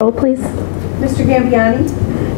Roll, please. Mr. Gambiani?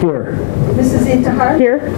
Here. Mrs. Intihar? Here.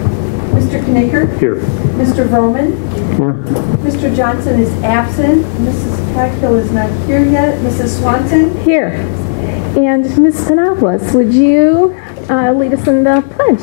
Mr. Knicker? Here. Mr. Vroman? Here. Mr. Johnson is absent. Mrs. Crackhill is not here yet. Mrs. Swanson? Here. And Ms. Panopoulos, would you lead us in the pledge?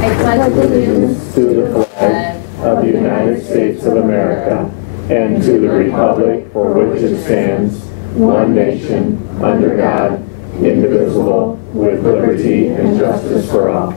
I pledge allegiance to the flag of the United States of America and to the republic for which it stands, one nation, under God, indivisible, with liberty and justice for all.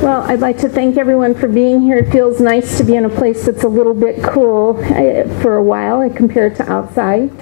Well, I'd like to thank everyone for being here. It feels nice to be in a place that's a little bit cool for a while compared to outside.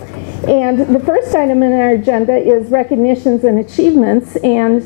And the first item in our agenda is recognitions and achievements and,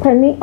pardon me,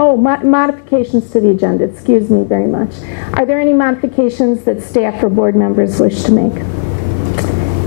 modifications to the agenda. Excuse me very much. Are there any modifications that staff or board members wish to make?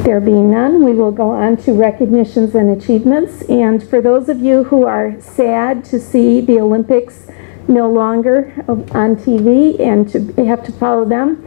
There being none, we will go on to recognitions and achievements. And for those of you who are sad to see the Olympics no longer on TV and to have to follow them,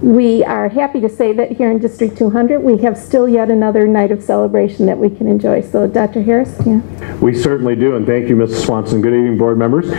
we are happy to say that here in District 200 we have still yet another night of celebration that we can enjoy. So Dr. Harris, yeah. We certainly do, and thank you, Mrs. Swanson. Good evening, board members.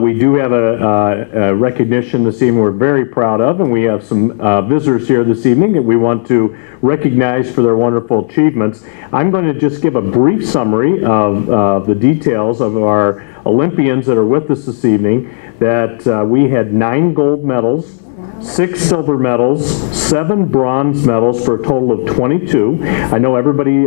We do have a recognition this evening we're very proud of, and we have some visitors here this evening that we want to recognize for their wonderful achievements. I'm going to just give a brief summary of the details of our Olympians that are with us this evening. That we had 9 gold medals, 6 silver medals, 7 bronze medals for a total of 22. I know everybody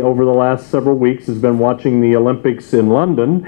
over the last several weeks has been watching the Olympics in London.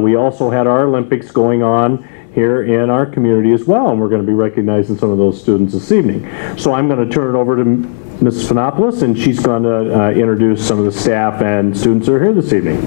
We also had our Olympics going on here in our community as well, and we're going to be recognizing some of those students this evening. So I'm going to turn it over to Mrs. Panopoulos, and she's going to introduce some of the staff and students that are here this evening.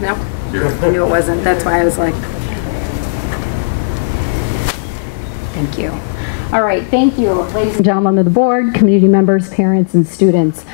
No, I knew it wasn't. That's why I was like, thank you. All right, thank you, ladies and gentlemen of the board, community members, parents, and students.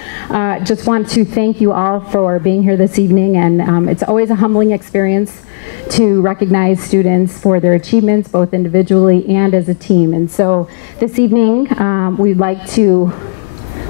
Just want to thank you all for being here this evening, and it's always a humbling experience to recognize students for their achievements, both individually and as a team. And so this evening, we'd like to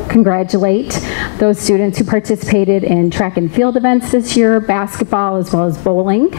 congratulate those students who participated in track and field events this year, basketball, as well as bowling.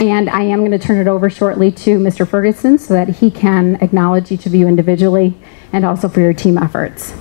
And I am going to turn it over shortly to Mr. Ferguson so that he can acknowledge each of you individually and also for your team efforts.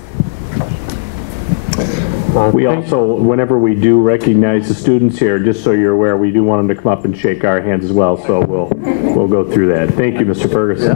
We also, whenever we do recognize the students here, just so you're aware, we do want them to come up and shake our hands as well, so we'll go through that. Thank you, Mr. Ferguson.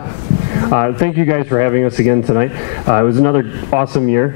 Thank you guys for having us again tonight. It was another awesome year.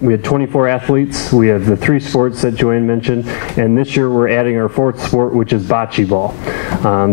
We had 24 athletes. We have the 3 sports that Joanne mentioned, and this year we're adding our 4th sport, which is bocce ball.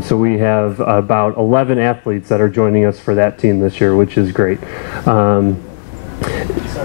So we have about 11 athletes that are joining us for that team this year, which is great.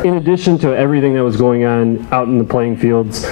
In addition to everything that was going on out in the playing fields,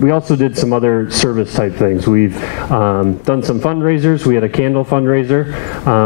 we also did some other service type things. We've done some fundraisers. We had a candle fundraiser,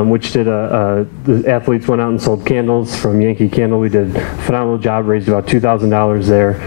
which did the athletes went out and sold candles from Yankee Candle. We did a phenomenal job, raised about $2,000 there.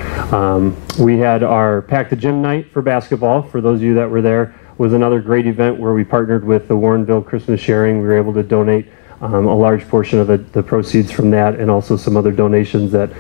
We had our Pack the Gym night for basketball. For those of you that were there, was another great event where we partnered with the Warrenville Christmas Sharing. We were able to donate a large portion of the proceeds from that, and also some other donations that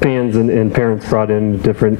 fans and parents brought in different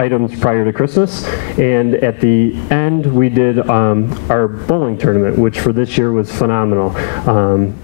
items prior to Christmas. And at the end, we did our bowling tournament, which for this year was phenomenal.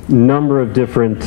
Number of different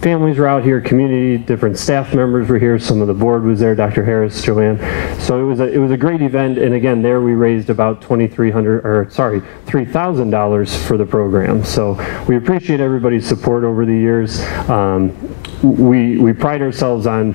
families were out here, community, different staff members were here. Some of the board was there, Dr. Harris, Joanne. So it was a great event. And again, there we raised about $3,000 for the program. So we appreciate everybody's support over the years. We pride ourselves on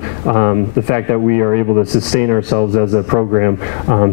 the fact that we are able to sustain ourselves as a program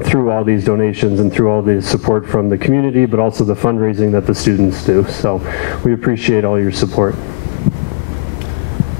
through all these donations and through all the support from the community, but also the fundraising that the students do. So we appreciate all your support.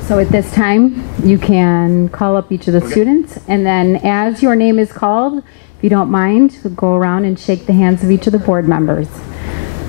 So at this time, you can call up each of the students, and then as your name is called, if you don't mind, go around and shake the hands of each of the board members.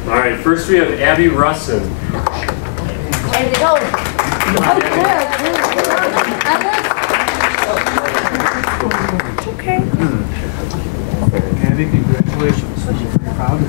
All right, first we have Abby Russin. There you go. Okay. Abby, congratulations. Proud of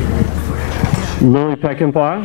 you. Lily Peckinpah.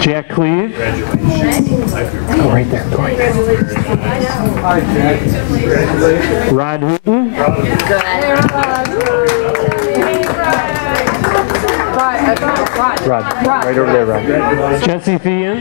Jack Cleve. Go right there. Go right there. Rod Hooten. Rod. Right over there, Rod. Jesse Thean.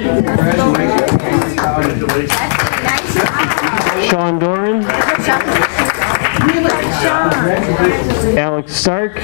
Sean Doran. Alex Stark.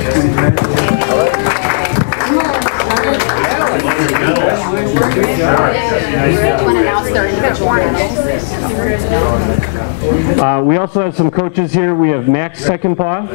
We also have some coaches here. We have Max Peckinpah,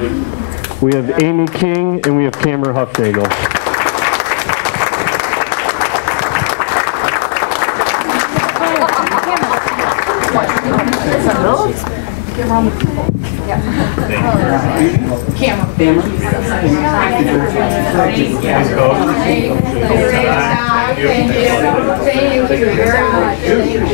we have Amy King, and we have Cameron Huffnagel.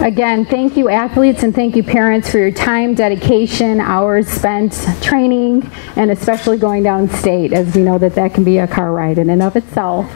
Again, thank you athletes and thank you parents for your time, dedication, hours spent training, and especially going downstate, as we know that that can be a car ride in and of itself.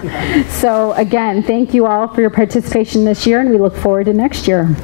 So again, thank you all for your participation this year, and we look forward to next year.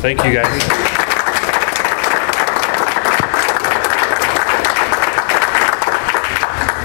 Thank you, guys.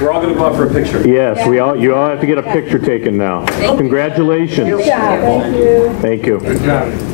We're all going to go out for a picture. Yes, you all have to get a picture taken now. Congratulations. Good job. Thank you. Thank you.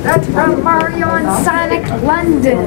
That's from Mario and Sonic London.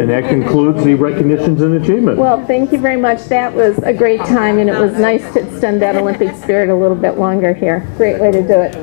And that concludes the recognitions and achievement. Well, thank you very much. That was a great time, and it was nice to extend that Olympic spirit a little bit longer here. Great way to do it.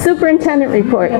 Superintendent report.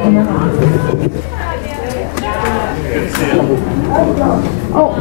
Oh,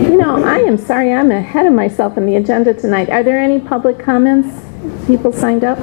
you know, I am sorry, I'm ahead of myself in the agenda tonight. Are there any public comments? People signed up?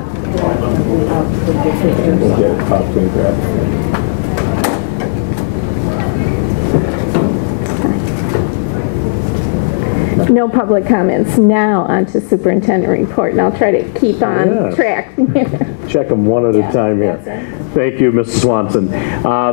No public comments. Now on to superintendent report, and I'll try to keep on track. Check them one at a time here. Thank you, Mrs. Swanson.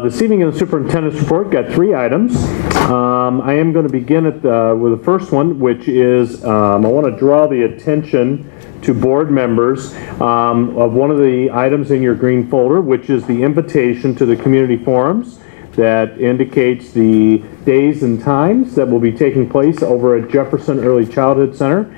This evening in the superintendent's report, got 3 items. I am going to begin with the first one, which is I want to draw the attention to board members of one of the items in your green folder, which is the invitation to the community forums that indicates the days and times that will be taking place over at Jefferson Early Childhood Center.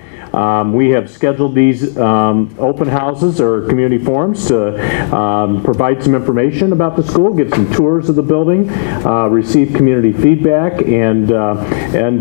We have scheduled these open houses or community forums to provide some information about the school, get some tours of the building, receive community feedback, and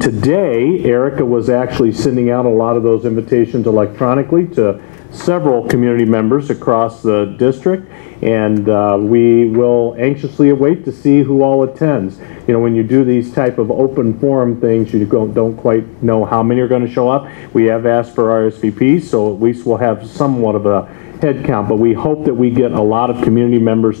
today Erica was actually sending out a lot of those invitations electronically to several community members across the district, and we will anxiously await to see who all attends. You know, when you do these type of open forum things, you don't quite know how many are going to show up. We have asked for RSVPs, so at least we'll have somewhat of a head count, but we hope that we get a lot of community members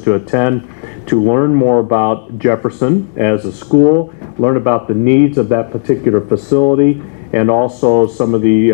to attend to learn more about Jefferson as a school, learn about the needs of that particular facility, and also some of the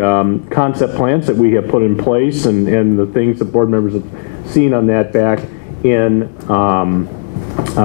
concept plans that we have put in place and the things that board members have seen on that back in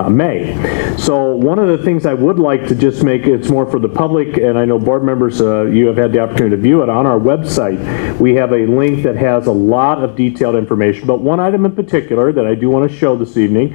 May. So one of the things I would like to just make, it's more for the public, and I know board members, you have had the opportunity to view it on our website. We have a link that has a lot of detailed information, but one item in particular that I do want to show this evening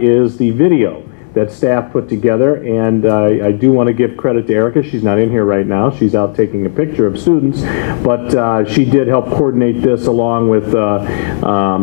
is the video that staff put together, and I do want to give credit to Erica. She's not in here right now. She's out taking a picture of students, but she did help coordinate this along with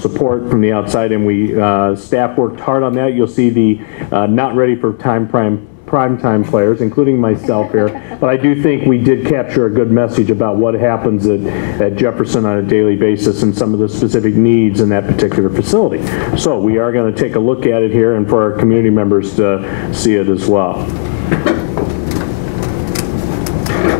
support from the outside, and we staff worked hard on that. You'll see the not ready for primetime players, including myself here, but I do think we did capture a good message about what happens at Jefferson on a daily basis and some of the specific needs in that particular facility. So we are going to take a look at it here and for our community members to see it as well.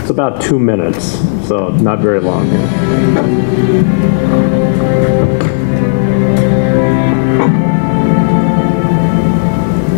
It's about 2 minutes, so not very long here.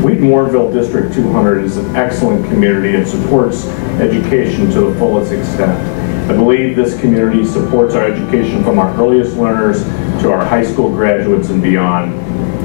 Wheaton Orville District 200 is an excellent community and supports education to the fullest extent. I believe this community supports our education from our earliest learners to our high school graduates and beyond.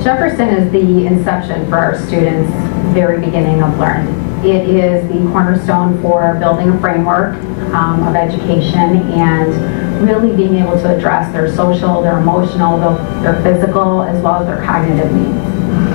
Jefferson is the inception for our students' very beginning of learn. It is the cornerstone for building a framework of education and really being able to address their social, their emotional, their physical, as well as their cognitive needs.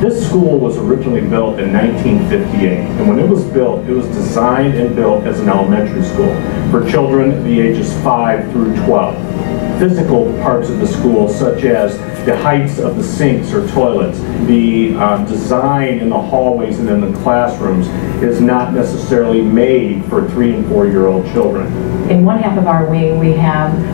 This school was originally built in 1958, and when it was built, it was designed and built as an elementary school for children the ages 5 through 12. Physical parts of the school, such as the heights of the sinks or toilets, the design in the hallways and in the classrooms, is not necessarily made for 3- and 4-year-old children. In one half of our wing, we have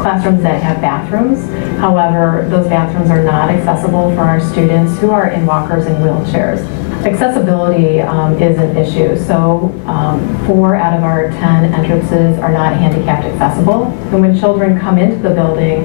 classrooms that have bathrooms. However, those bathrooms are not accessible for our students who are in walkers and wheelchairs. Accessibility is an issue. So 4 out of our 10 entrances are not handicapped accessible. And when children come into the building,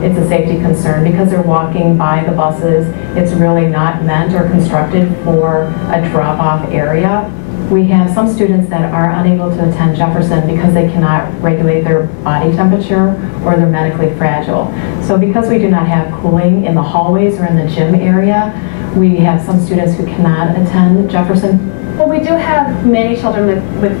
it's a safety concern because they're walking by the buses. It's really not meant or constructed for a drop-off area. We have some students that are unable to attend Jefferson because they cannot regulate their body temperature or they're medically fragile. So because we do not have cooling in the hallways or in the gym area, we have some students who cannot attend Jefferson. Well, we do have many children with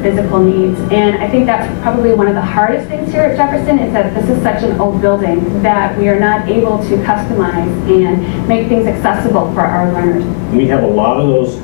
physical needs, and I think that's probably one of the hardest things here at Jefferson is that this is such an old building that we are not able to customize and make things accessible for our learners. We have a lot of those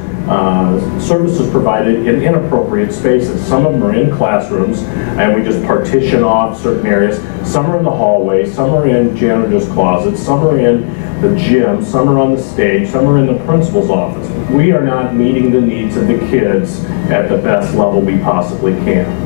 services provided in inappropriate spaces. Some of them are in classrooms, and we just partition off certain areas. Some are in the hallway, some are in janitor's closets, some are in the gym, some are on the stage, some are in the principal's office. We are not meeting the needs of the kids at the best level we possibly can.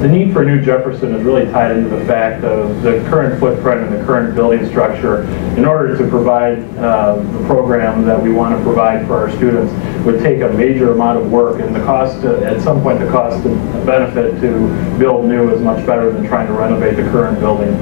The need for New Jefferson is really tied into the fact of the current footprint and the current building structure. In order to provide the program that we want to provide for our students would take a major amount of work, and the cost, at some point, the cost and benefit to build new is much better than trying to renovate the current building.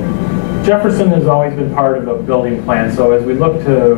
Jefferson has always been part of the building plan, so as we look to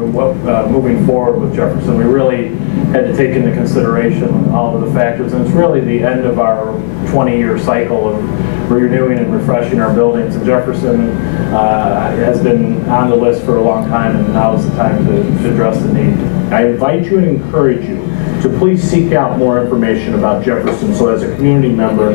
moving forward with Jefferson, we really had to take into consideration all of the factors, and it's really the end of our 20-year cycle of renewing and refreshing our buildings, and Jefferson has been on the list for a long time, and now is the time to address the need. I invite you and encourage you to please seek out more information about Jefferson so as a community member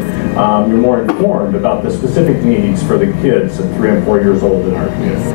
you're more informed about the specific needs for the kids at 3 and 4 years old in our community.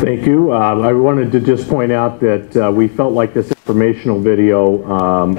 Thank you. I wanted to just point out that we felt like this informational video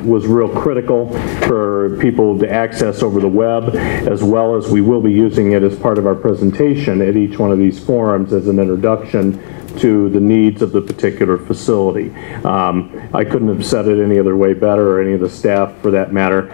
was real critical for people to access over the web, as well as we will be using it as part of our presentation at each one of these forums as an introduction to the needs of the particular facility. I couldn't have said it any other way better, or any of the staff for that matter.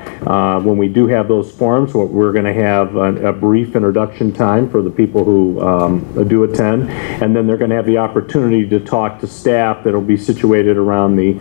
When we do have those forums, we're going to have a brief introduction time for the people who do attend, and then they're going to have the opportunity to talk to staff that will be situated around the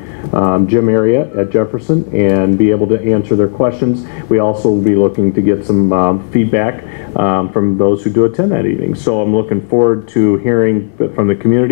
gym area at Jefferson and be able to answer their questions. We also will be looking to get some feedback from those who do attend that evening. So I'm looking forward to hearing from the community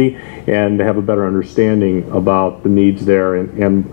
and to have a better understanding about the needs there and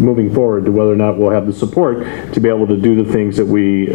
moving forward to whether or not we'll have the support to be able to do the things that we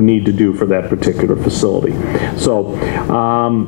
need to do for that particular facility. So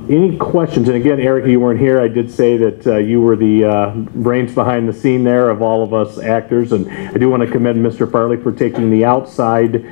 any questions? And again, Eric, you weren't here. I did say that you were the brains behind the scene there of all of us actors, and I do want to commend Mr. Farley for taking the outside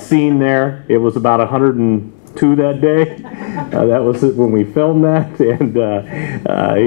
scene there. It was about 102 that day. That was when we filmed that, and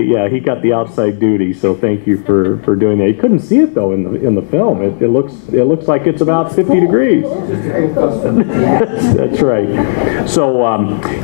yeah, he got the outside duty. So thank you for doing that. You couldn't see it though in the film. It looks like it's about 50 degrees. That's right. So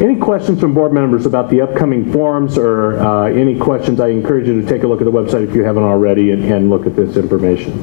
any questions from board members about the upcoming forums, or any questions? I encourage you to take a look at the website if you haven't already and look at this information.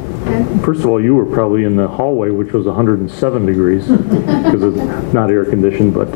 First of all, you were probably in the hallway, which was 107 degrees because it's not air conditioned. But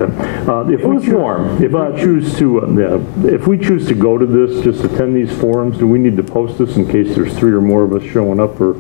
if we choose to go to this, just attend these forums, do we need to post this in case there's 3 or more of us showing up? Or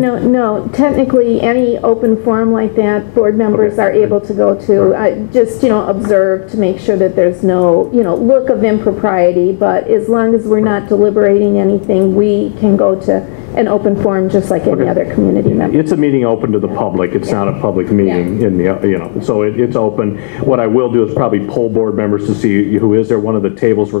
No, technically, any open forum like that, board members are able to go to, just, observe to make sure that there's no, look of impropriety, but as long as we're not deliberating anything, we can go to an open forum just like any other community member. It's a meeting open to the public. It's not a public meeting in the, so it's open. What I will do is probably poll board members to see who is there. One of the tables we're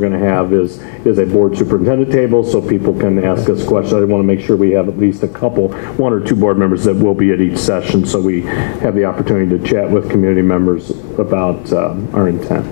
going to have is a board superintendent table, so people can ask us questions. I want to make sure we have at least one or two board members that will be at each session, so we have the opportunity to chat with community members about our intent.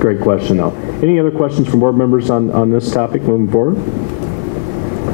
Great question, though. Any other questions from board members on this topic moving forward?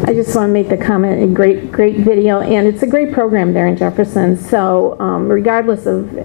I just want to make the comment, a great video, and it's a great program there in Jefferson, so regardless of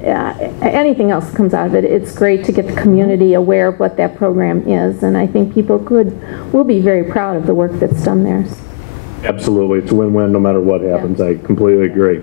anything else that comes out of it, it's great to get the community aware of what that program is, and I think people will be very proud of the work that's done there. Absolutely. It's a win-win no matter what happens. I completely agree.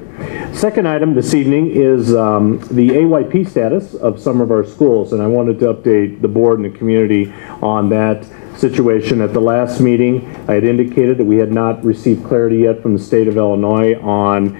Second item this evening is the AYP status of some of our schools, and I wanted to update the board and the community on that situation. At the last meeting, I had indicated that we had not received clarity yet from the state of Illinois on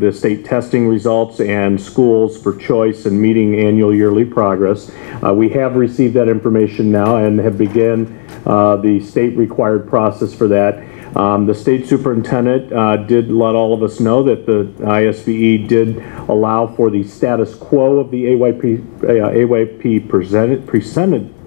the state testing results and schools for choice and meeting annual yearly progress. We have received that information now and have begun the state required process for that. The state superintendent did let all of us know that the ISBE did allow for the status quo of the AYP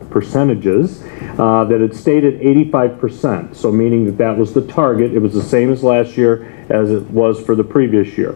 percentages that it stated 85%, so meaning that was the target. It was the same as last year as it was for the previous year.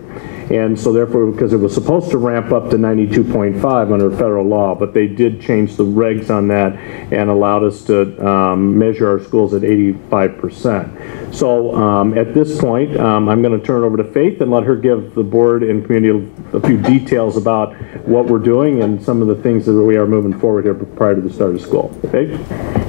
And so therefore, because it was supposed to ramp up to 92.5 under federal law, but they did change the regs on that and allowed us to measure our schools at 85%. So at this point, I'm going to turn it over to Faith and let her give the board and community a few details about what we're doing and some of the things that we are moving forward here prior to the start of school. Faith?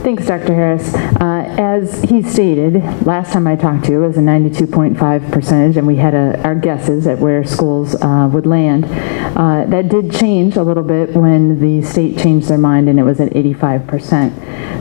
Thanks, Dr. Harris. As he stated, last time I talked to you, it was a 92.5 percentage, and we had our guesses at where schools would land. That did change a little bit when the state changed their mind, and it was at 85%.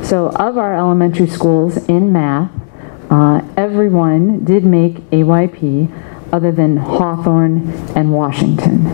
So of our elementary schools in math, everyone did make AYP other than Hawthorne and Washington.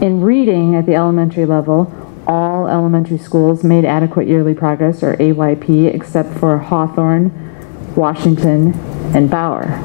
In reading at the elementary level, all elementary schools made adequate yearly progress, or AYP, except for Hawthorne, Washington, and Bauer,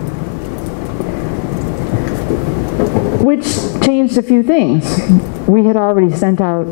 which changed a few things. We had already sent out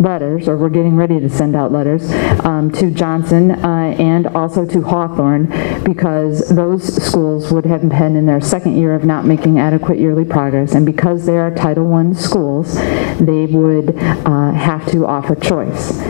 letters, or we're getting ready to send out letters to Johnson and also to Hawthorne, because those schools would have been in their second year of not making adequate yearly progress, and because they are Title I schools, they would have to offer choice.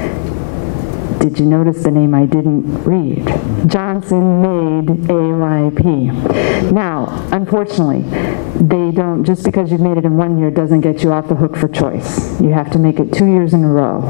Did you notice the name I didn't read? Johnson made AYP. Now, unfortunately, they don't, just because you've made it in 1 year doesn't get you off the hook for choice. You have to make it 2 years in a row.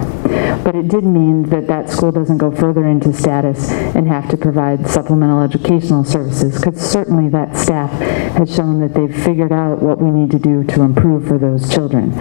But it did mean that that school doesn't go further into status and have to provide supplemental educational services, because certainly that staff has shown that they've figured out what we need to do to improve for those children.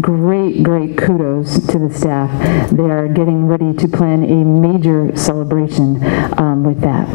Great kudos to the staff. They are getting ready to plan a major celebration with that.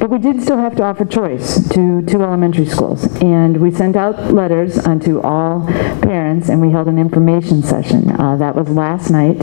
But we did still have to offer choice to two elementary schools, and we sent out letters to all parents, and we held an information session. That was last night.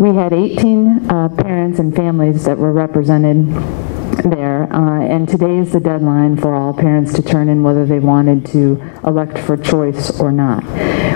We had 18 parents and families that were represented there, and today is the deadline for all parents to turn in whether they wanted to elect for choice or not.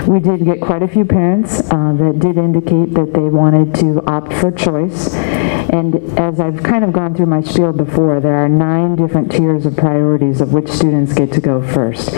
We did get quite a few parents that did indicate that they wanted to opt for choice, and as I've kind of gone through my spiel before, there are 9 different tiers of priorities of which students get to go first.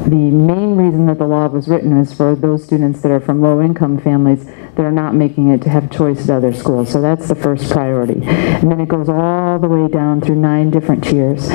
The main reason that the law was written is for those students that are from low-income families that are not making it to have choice at other schools. So that's the first priority. And then it goes all the way down through 9 different tiers.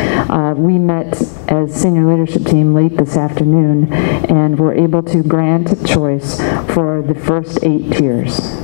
We met as senior leadership team late this afternoon and were able to grant choice for the first 8 tiers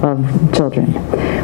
of children,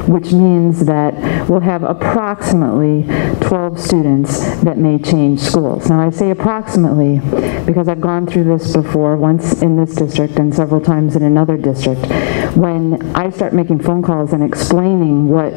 which means that we'll have approximately 12 students that may change schools. Now I say approximately because I've gone through this before, once in this district and several times in another district. When I start making phone calls and explaining what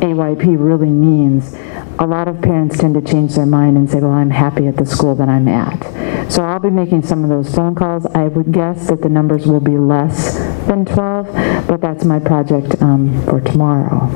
AYP really means, a lot of parents tend to change their mind and say, well, I'm happy at the school that I'm at. So I'll be making some of those phone calls. I would guess that the numbers will be less than 12, but that's my project for tomorrow.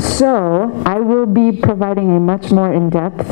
So I will be providing a much more in-depth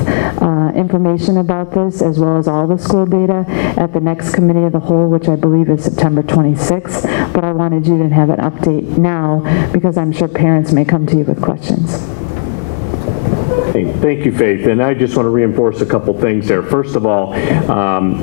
information about this, as well as all the school data, at the next committee of the whole, which I believe is September 26th. But I wanted you to have an update now, because I'm sure parents may come to you with questions. Thank you, Faith. And I just want to reinforce a couple things there. First of all,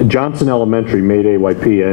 Johnson Elementary made AYP,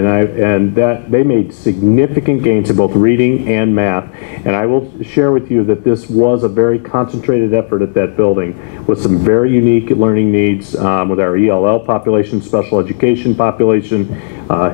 and that they made significant gains in both reading and math. And I will share with you that this was a very concentrated effort at that building with some very unique learning needs with our ELL population, special education population,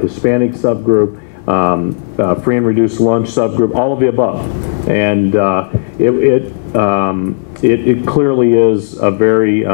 Hispanic subgroup, free and reduced lunch subgroup, all of the above. And it clearly is a very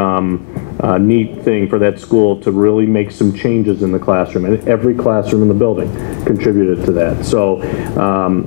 neat thing for that school to really make some changes in the classroom, and every classroom in the building contributed to that. So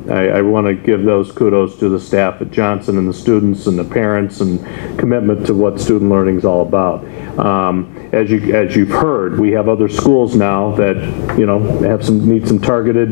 I want to give those kudos to the staff at Johnson and the students and the parents and commitment to what student learning is all about. As you've heard, we have other schools now that have need some targeted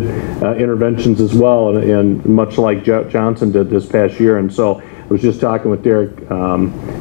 interventions as well, and much like Johnson did this past year. And so I was just talking with Derek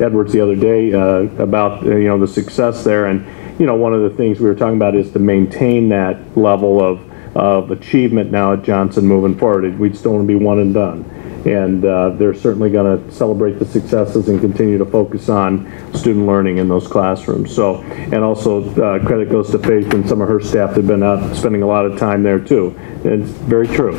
Edwards the other day about the success there, and one of the things we were talking about is to maintain that level of achievement now at Johnson moving forward. We still want to be one and done. And they're certainly going to celebrate the successes and continue to focus on student learning in those classrooms. So, and also credit goes to Faith and some of her staff that have been out spending a lot of time there too. And it's very true.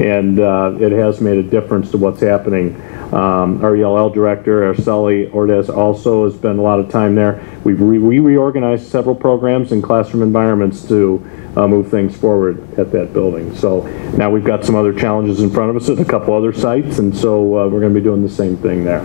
And it has made a difference to what's happening. Our ELL director, Araceli Ordez, also has spent a lot of time there. We reorganized several programs and classroom environments to move things forward at that building. So now we've got some other challenges in front of us at a couple other sites, and so we're going to be doing the same thing there.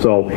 So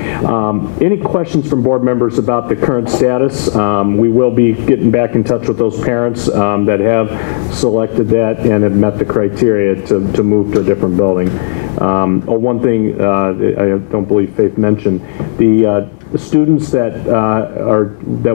any questions from board members about the current status? We will be getting back in touch with those parents that have selected that and have met the criteria to move to a different building. One thing I don't believe Faith mentioned, the students that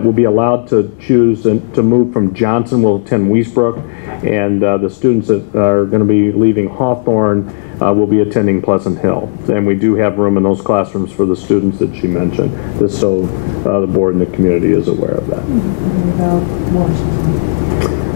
will be allowed to choose to move from Johnson will attend Weisbrook, and the students that are going to be leaving Hawthorne will be attending Pleasant Hill. And we do have room in those classrooms for the students that she mentioned, just so the board and the community is aware of that.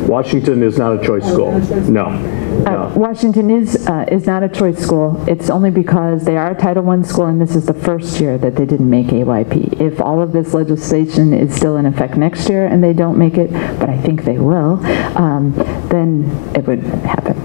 Washington is not a choice school. No. Washington is not a choice school. It's only because they are a Title I school, and this is the first year that they didn't make AYP. If all of this legislation is still in effect next year and they don't make it, but I think they will, then it would happen.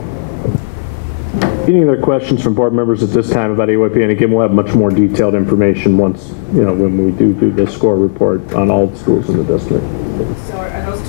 Any other questions from board members at this time about AYP? And again, we'll have much more detailed information once, when we do the score report on all the schools in the district. So are those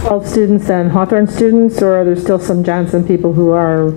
12 students then Hawthorne students, or are there still some Johnson people who are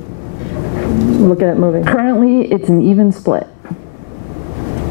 looking at moving? Currently, it's an even split,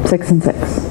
6 and 6.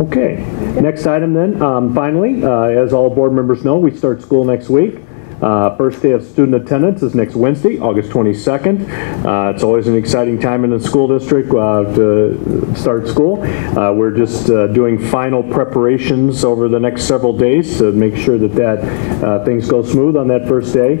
Okay, next item then. Finally, as all board members know, we start school next week. First day of student attendance is next Wednesday, August 22nd. It's always an exciting time in the school district to start school. We're just doing final preparations over the next several days to make sure that things go smooth on that first day.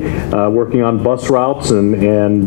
Working on bus routes and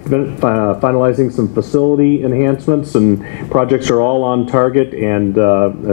finalizing some facility enhancements, and projects are all on target and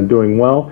doing well.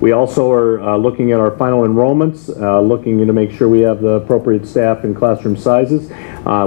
We also are looking at our final enrollments, looking to make sure we have the appropriate staff and classroom sizes.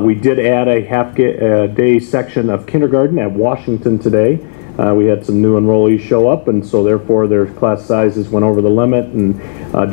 We did add a half-day section of kindergarten at Washington today. We had some new enrollees show up, and so therefore their class sizes went over the limit. And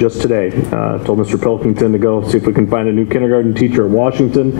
just today, told Mr. Pilkington to go see if we can find a new kindergarten teacher at Washington.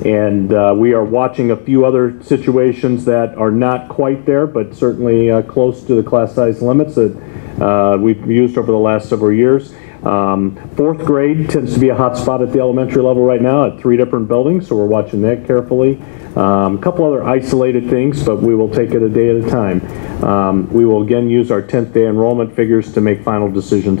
We are watching a few other situations that are not quite there, but certainly close to the class size limits that we've used over the last several years. Fourth grade tends to be a hot spot at the elementary level right now at 3 different buildings, so we're watching that carefully. A couple other isolated things, but we will take it a day at a time. We will again use our 10th day enrollment figures to make final decisions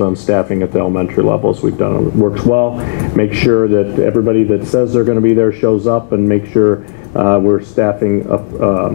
on staffing at the elementary levels. We've done it works well. Make sure that everybody that says they're going to be there shows up, and make sure we're staffing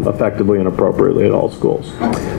effectively and appropriately at all schools.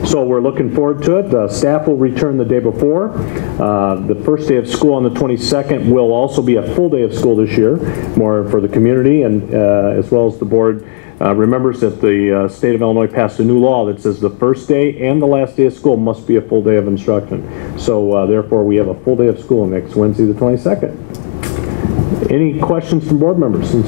So we're looking forward to it. Staff will return the day before. The first day of school on the 22nd will also be a full day of school this year, more for the community, and as well as the board remembers that the state of Illinois passed a new law that says the first day and the last day of school must be a full day of instruction. So therefore we have a full day of school next Wednesday the 22nd. Any questions from board members in the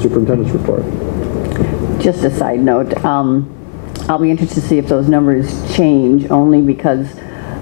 superintendent's report? Just a side note, I'll be interested to see if those numbers change, only because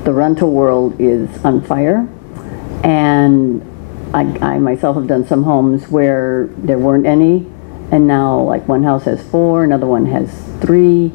the rental world is on fire, and I myself have done some homes where there weren't any, and now like one house has 4, another one has 3,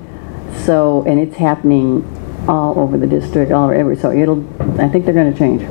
so, and it's happening all over the district, all over, so I think they're going to change.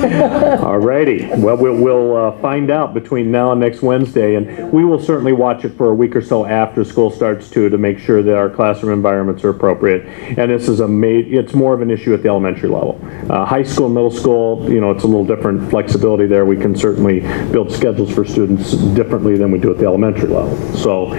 Alrighty. Well, we'll find out between now and next Wednesday, and we will certainly watch it for a week or so after school starts too, to make sure that our classroom environments are appropriate. And this is it's more of an issue at the elementary level. High school, middle school, it's a little different flexibility there. We can certainly build schedules for students differently than we do at the elementary level. So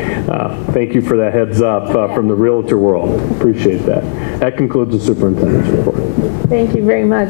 thank you for that heads up from the realtor world. Appreciate that. That concludes the superintendent's report. Thank you very much.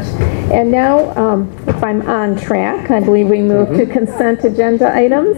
And now, if I'm on track, I believe we move to consent agenda items.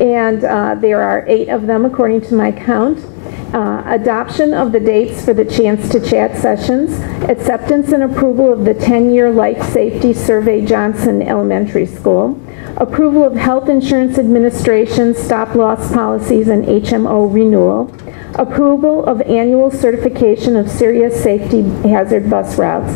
And there are 8 of them according to my count. Adoption of the dates for the Chance to Chat sessions, acceptance and approval of the 10-year Life Safety Survey Johnson Elementary School, approval of Health Insurance Administration stop-loss policies and HMO renewal, approval of annual certification of serious safety hazard bus routes,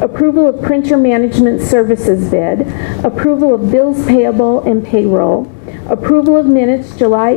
approval of printer management services bid, approval of bills payable and payroll, approval of minutes July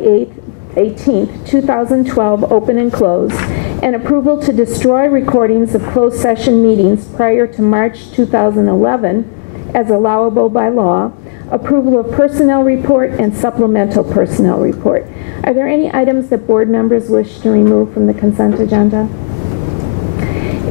18th, 2012, open and closed, and approval to destroy recordings of closed session meetings prior to March 2011 as allowable by law, approval of personnel report and supplemental personnel report. Are there any items that board members wish to remove from the consent agenda?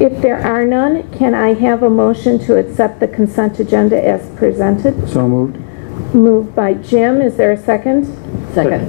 If there are none, can I have a motion to accept the consent agenda as presented? So moved. Moved by Jim. Is there a second? Second.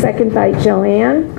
Second by Joanne.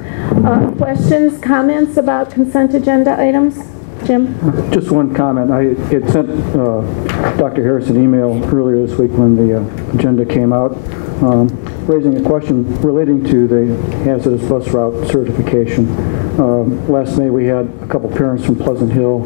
Questions, comments about consent agenda items? Jim? Just one comment. I had sent Dr. Harris an email earlier this week when the agenda came out, raising a question relating to the hazardous bus route certification. Last May we had a couple parents from Pleasant Hill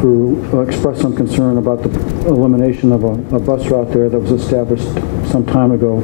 who expressed some concern about the elimination of a bus route there that was established some time ago,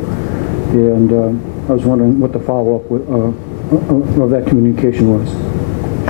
and I was wondering what the follow-up of that communication was.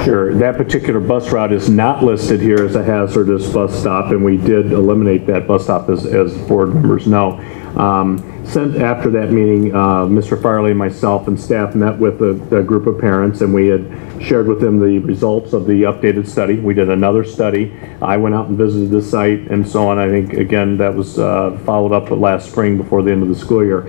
Sure. That particular bus route is not listed here as a hazardous bus stop, and we did eliminate that bus stop, as board members know. After that meeting, Mr. Farley, myself, and staff met with a group of parents, and we had shared with them the results of the updated study. We did another study. I went out and visited the site and so on. I think, again, that was followed up last spring before the end of the school year.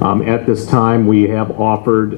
At this time, we have offered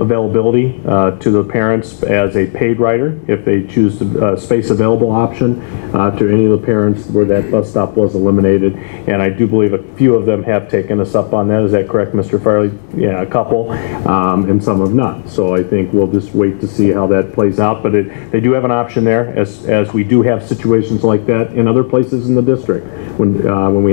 availability to the parents as a paid rider if they choose the space available option to any of the parents where that bus stop was eliminated. And I do believe a few of them have taken us up on that. Is that correct, Mr. Farley? Yeah, a couple, and some have not. So I think we'll just wait to see how that plays out. But they do have an option there, as we do have situations like that in other places in the district when we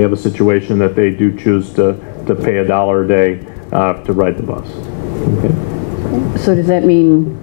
have a situation that they do choose to pay $1 a day to ride the bus. Okay. So does that mean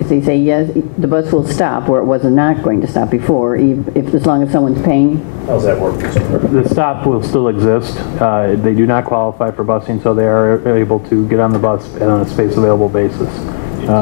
if they say yes, the bus will stop where it was not going to stop before, as long as someone's paying? How's that work? The stop will still exist. They do not qualify for busing, so they are able to get on the bus on a space available basis,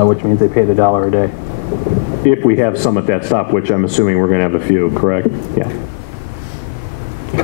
which means they pay the $1 a day. If we have some at that stop, which I'm assuming we're going to have a few, correct? Yeah.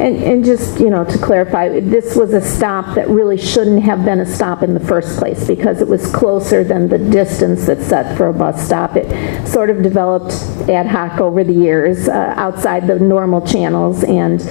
And just, you know, to clarify, this was a stop that really shouldn't have been a stop in the first place because it was closer than the distance that's set for a bus stop. It sort of developed ad hoc over the years outside the normal channels, and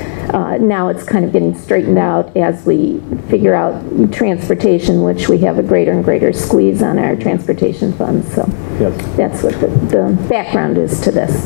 now it's kind of getting straightened out as we figure out transportation, which we have a greater and greater squeeze on our transportation funds. So yes, that's what the background is to this.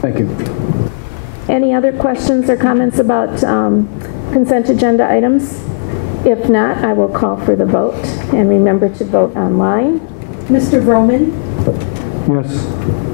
Thank you. Any other questions or comments about consent agenda items? If not, I will call for the vote. And remember to vote online. Mr. Vroman? Yes.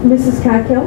Mrs. Coghill?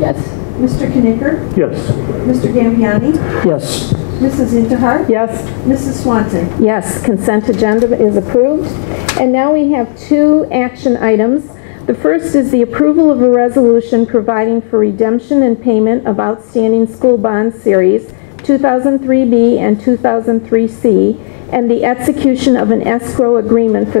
Yes. Mr. Knicker? yes, Mr. Gambiani? Yes. Mrs. Intihar? Yes. Mrs. Swanson? Yes, consent agenda is approved. And now we have two action items. The first is the approval of a resolution providing for redemption and payment of outstanding school bond series 2003B and 2003C, and the execution of an escrow agreement for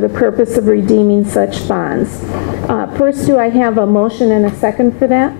the purpose of redeeming such bonds. First, do I have a motion and a second for that?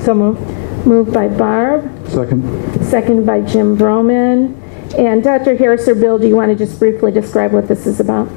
So moved. Moved by Barb. Second. Second by Jim Vroman. And Dr. Harris or Bill, do you want to just briefly describe what this is about?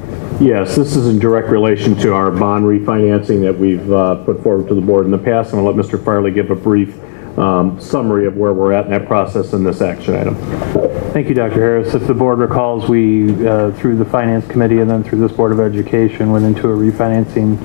yes. This is in direct relation to our bond refinancing that we've put forward to the board in the past, and I'll let Mr. Farley give a brief summary of where we're at in that process in this action item. Thank you, Dr. Harris. If the board recalls, we, through the Finance Committee and then through this Board of Education, went into a refinancing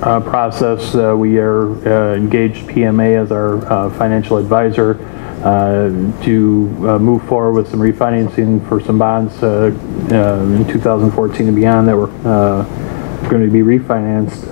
process. We are engaged PMA as our financial advisor to move forward with some refinancing for some bonds in 2014 and beyond that were going to be refinanced.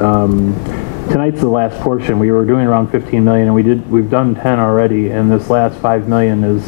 Tonight's the last portion. We were doing around 15 million, and we've done 10 already, and this last 5 million is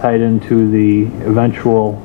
tied into the eventual,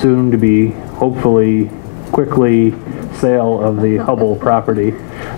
soon to be, hopefully, quickly sale of the Hubble property,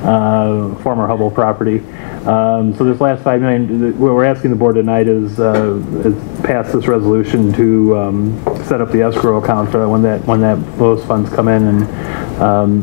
former Hubble property. So this last 5 million, what we're asking the board tonight is pass this resolution to set up the escrow account for when those funds come in. And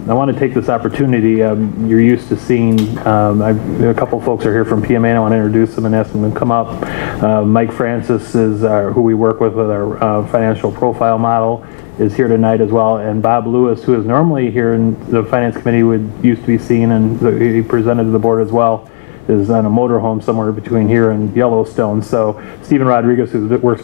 I want to take this opportunity. You're used to seeing, a couple folks are here from PMA, and I want to introduce them and ask them to come up. Mike Francis is who we work with our financial profile model, is here tonight as well, and Bob Lewis, who is normally here in the Finance Committee, used to be seen, and he presented to the board as well, is on a motorhome somewhere between here and Yellowstone. So Stephen Rodriguez, who works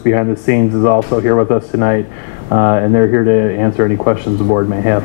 behind the scenes, is also here with us tonight, and they're here to answer any questions the board may have.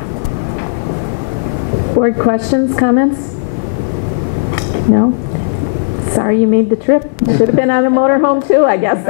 Board questions, comments? No? Sorry you made the trip. Should have been on a motorhome too, I guess.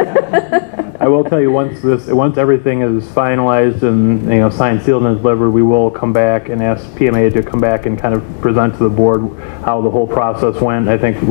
I will tell you, once everything is finalized and signed, sealed, and delivered, we will come back and ask PMA to come back and kind of present to the board how the whole process went. I think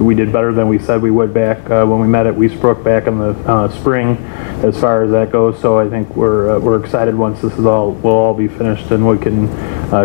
we did better than we said we would back when we met at Weesbrook back in the spring, as far as that goes. So I think we're excited once this is will all be finished, and we can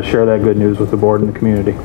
share that good news with the board and the community.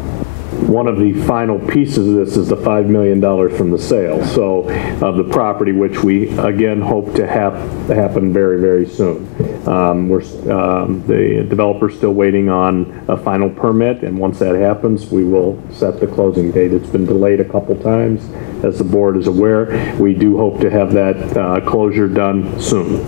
One of the final pieces of this is the $5 million from the sale, so of the property, which we again hope to happen very, very soon. The developer's still waiting on a final permit, and once that happens, we will set the closing date. It's been delayed a couple times, as the board is aware. We do hope to have that closure done soon.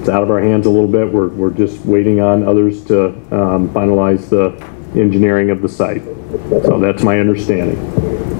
It's out of our hands a little bit. We're just waiting on others to finalize the engineering of the site. So that's my understanding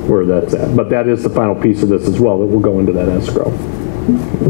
where that's at. But that is the final piece of this as well that will go into that escrow.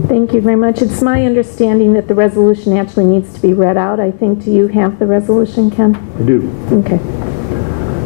Thank you very much. It's my understanding that the resolution actually needs to be read out. I think, do you have the resolution, Ken? I do. Okay.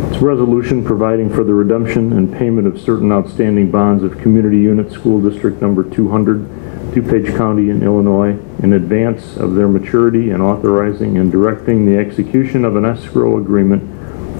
It's a resolution providing for the redemption and payment of certain outstanding bonds of Community Unit School District Number 200, DuPage County in Illinois, in advance of their maturity, and authorizing and directing the execution of an escrow agreement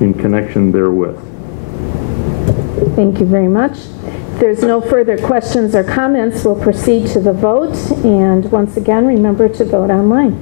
in connection therewith. Thank you very much. If there's no further questions or comments, we'll proceed to the vote. And once again, remember to vote online.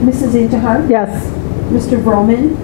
Mrs. Intihar? Yes. Mr. Vroman?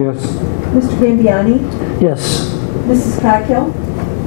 Yes. Mr. Gambiani? Yes. Mrs. Coghill?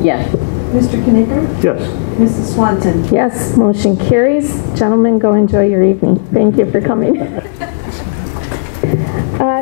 Yes. Mr. Knicker? Yes. Mrs. Swanson? Yes, motion carries. Gentlemen, go enjoy your evening. Thank you for coming.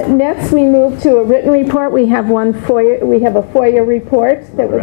Next, we move to a written report. We have a FOIA report that was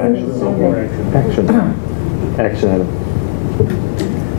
action item.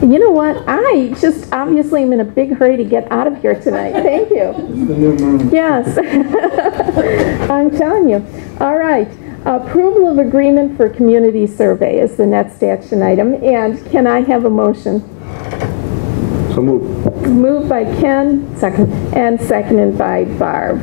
You know what? I just obviously am in a big hurry to get out of here tonight. Thank you. Yes. I'm telling you. All right. Approval of agreement for community survey is the next action item. And can I have a motion? So moved. Moved by Ken, and seconded by Barb.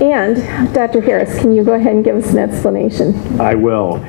And Dr. Harris, can you go ahead and give us an explanation? I will.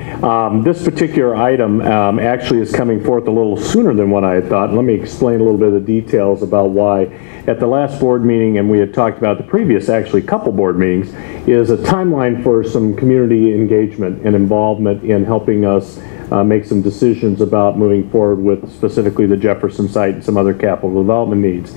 This particular item actually is coming forth a little sooner than what I had thought. Let me explain a little bit of the details about why. At the last board meeting, and we had talked about the previous actually couple board meetings, is a timeline for some community engagement and involvement in helping us make some decisions about moving forward with specifically the Jefferson site and some other capital development needs.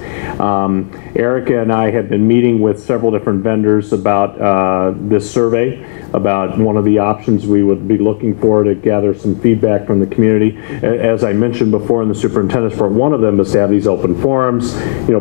Erica and I have been meeting with several different vendors about this survey, about one of the options we would be looking for to gather some feedback from the community. As I mentioned before in the superintendent's report, one of them is to have these open forums,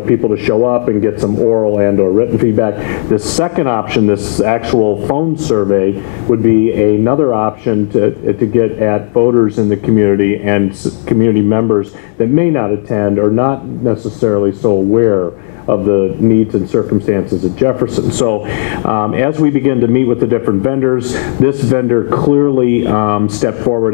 people to show up and get some oral and or written feedback. The second option, this actual phone survey, would be another option to get at voters in the community and community members that may not attend or not necessarily so aware of the needs and circumstances at Jefferson. So as we begin to meet with the different vendors, this vendor clearly stepped forward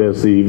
as the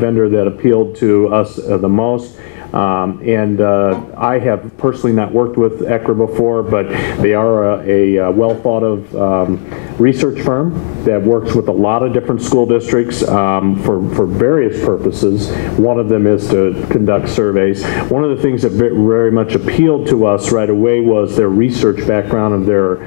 vendor that appealed to us the most. I have personally not worked with ECRA before, but they are a well thought of research firm that works with a lot of different school districts for various purposes. One of them is to conduct surveys. One of the things that very much appealed to us right away was their research background of their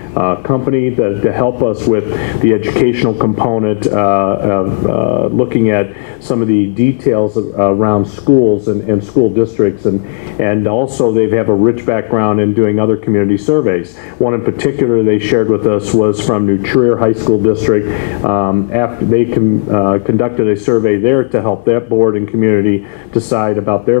company to help us with the educational component of looking at some of the details around schools and school districts, and also they have a rich background in doing other community surveys. One in particular they shared with us was from New Trier High School District. After they conducted a survey there to help that board and community decide about their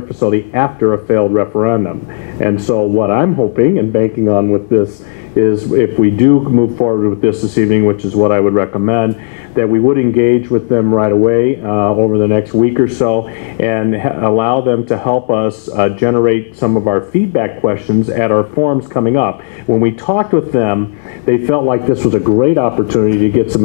facility after a failed referendum. And so what I'm hoping and banking on with this is if we do move forward with this evening, which is what I would recommend, that we would engage with them right away over the next week or so and allow them to help us generate some of our feedback questions at our forums coming up. When we talked with them, they felt like this was a great opportunity to get some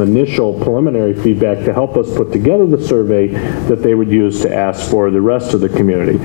initial preliminary feedback to help us put together the survey that they would use to ask for the rest of the community.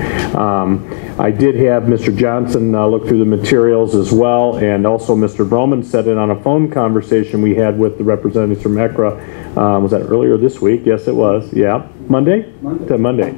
I did have Mr. Johnson look through the materials as well, and also Mr. Broman said it on a phone conversation we had with the representatives from ECRA. Was that earlier this week? Yes, it was. Yeah. Monday? Monday.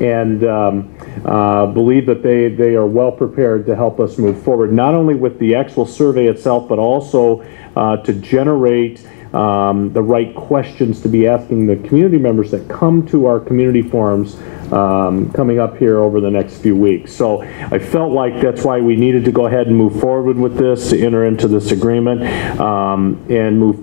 And believe that they are well prepared to help us move forward, not only with the actual survey itself, but also to generate the right questions to be asking the community members that come to our community forums coming up here over the next few weeks. So I felt like that's why we needed to go ahead and move forward with this, to enter into this agreement and move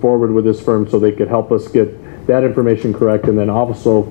forward with this firm so they could help us get that information correct, and then also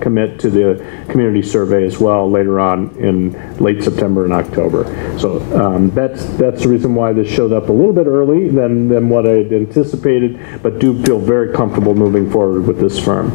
commit to the community survey as well later on in late September and October. So that's the reason why this showed up a little bit early than what I had anticipated, but do feel very comfortable moving forward with this firm.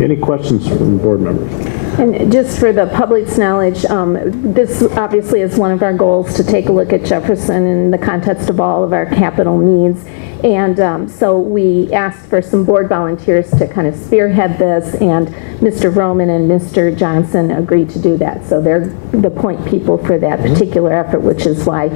Any questions from board members? And just for the public's knowledge, this obviously is one of our goals, to take a look at Jefferson in the context of all of our capital needs. And so we asked for some board volunteers to kind of spearhead this, and Mr. Roman and Mr. Johnson agreed to do that. So they're the point people for that particular effort, which is why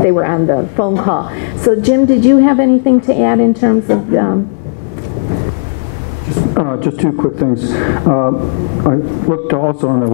they were on the phone call. So Jim, did you have anything to add in terms of Just two quick things. I looked also on the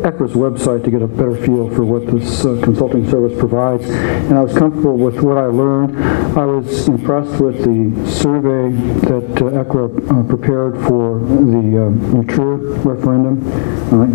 ECRA's website to get a better feel for what this consulting service provides, and I was comfortable with what I learned. I was impressed with the survey that ECRA prepared for the New Trier referendum.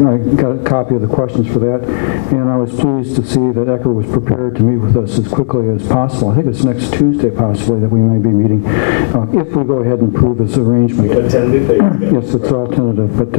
I got a copy of the questions for that, and I was pleased to see that ECRA was prepared to meet with us as quickly as possible. I think it's next Tuesday possibly that we may be meeting, if we go ahead and approve this arrangement. Yes, it's all tentative, but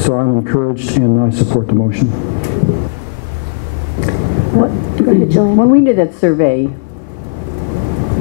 so I'm encouraged and I support the motion. Go ahead, Julian. When we did that survey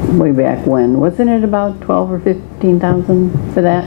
way back when, wasn't it about 12 or 15,000 for that?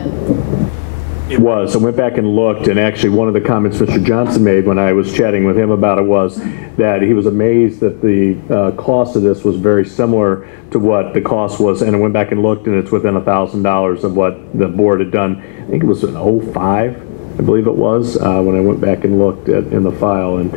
It was. I went back and looked, and actually one of the comments Mr. Johnson made when I was chatting with him about it was that he was amazed that the cost of this was very similar to what the cost was, and I went back and looked, and it's within $1,000 of what the board had done. I think it was in '05. I believe it was, when I went back and looked in the file. And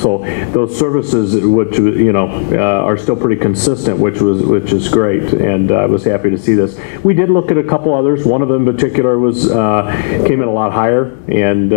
so those services, which, are still pretty consistent, which is great. And I was happy to see this. We did look at a couple others. One of them in particular came in a lot higher, and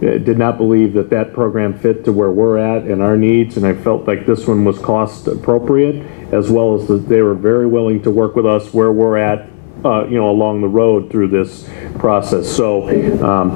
did not believe that program fit to where we're at and our needs. And I felt like this one was cost appropriate, as well as that they were very willing to work with us where we're at, along the road through this process. So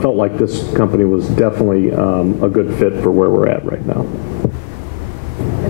felt like this company was definitely a good fit for where we're at right now.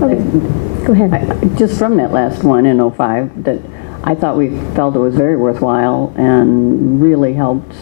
Okay. Go ahead. Just from that last one in '05, that I thought we felt it was very worthwhile and really helped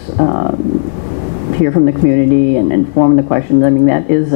hear from the community and inform the questions. I mean, that is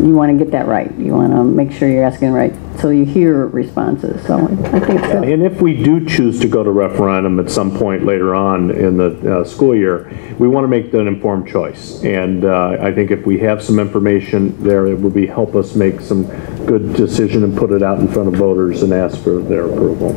you want to get that right. You want to make sure you're asking right, so you hear responses. So I think so. And if we do choose to go to referendum at some point later on in the school year, we want to make an informed choice. And I think if we have some information there, it would help us make some good decision and put it out in front of voters and ask for their approval.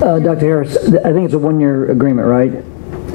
Dr. Harris, I think it's a one-year agreement, right?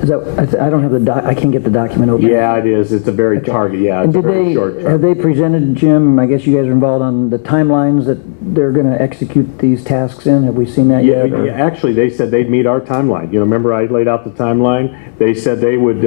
Is that, I don't have I can't get the document open. Yeah, it is. It's a very target. Yeah, it's a very short term. Have they presented, Jim? I guess you guys are involved on the timelines that they're going to execute these tasks in. Have we seen that yet? Yeah, actually, they said they'd meet our timeline. Remember I laid out the timeline? They said they would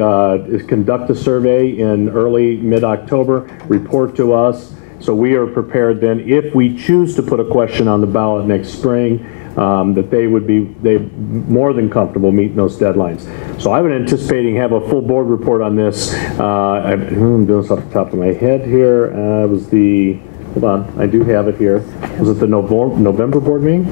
conduct a survey in early mid-October, report to us. So we are prepared then, if we choose to put a question on the ballot next spring, that they're more than comfortable meeting those deadlines. So I would anticipating have a full board report on this. I'm doing this off the top of my head here. Hold on, I do have it here. Was it the November board meeting?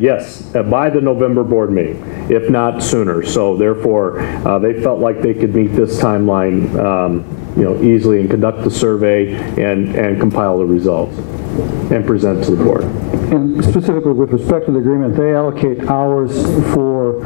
Yes, by the November board meeting, if not sooner. So therefore, they felt like they could meet this timeline easily and conduct the survey and compile the results and present to the board. And specifically with respect to the agreement, they allocate hours for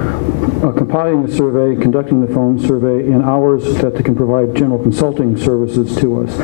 compiling the survey, conducting the phone survey, and hours that they can provide general consulting services to us.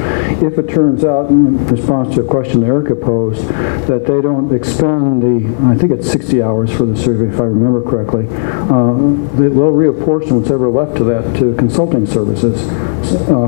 If it turns out, in response to a question Erica posed, that they don't expend I think it's 60 hours for the survey, if I remember correctly, they'll reapportion what's ever left to that to consulting services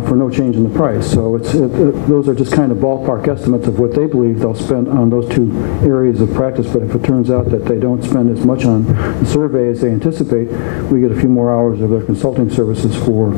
for no change in the price. So those are just kind of ballpark estimates of what they believe they'll spend on those two areas of practice. But if it turns out that they don't spend as much on the survey as they anticipate, we get a few more hours of their consulting services for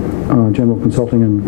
general consulting and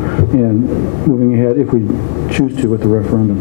moving ahead if we choose to with the referendum.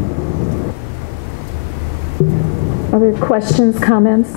Other questions, comments?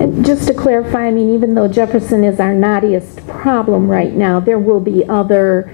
And just to clarify, I mean, even though Jefferson is our naughtiest problem right now, there will be other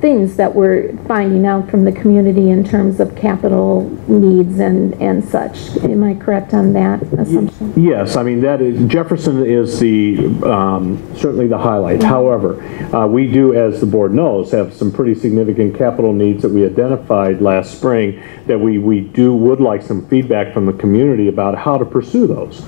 things that we're finding out from the community in terms of capital needs and such. Am I correct on that assumption? Yes, I mean Jefferson is certainly the highlight. However, we do, as the board knows, have some pretty significant capital needs that we identified last spring that we would like some feedback from the community about how to pursue those.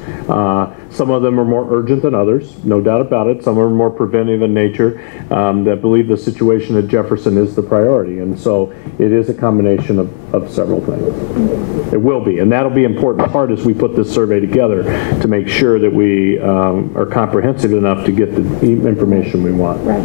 Some of them are more urgent than others, no doubt about it. Some are more preventive in nature, that believe the situation at Jefferson is the priority. And so it is a combination of several things. It will be, and that'll be an important part as we put this survey together to make sure that we are comprehensive enough to get the information we want. Right.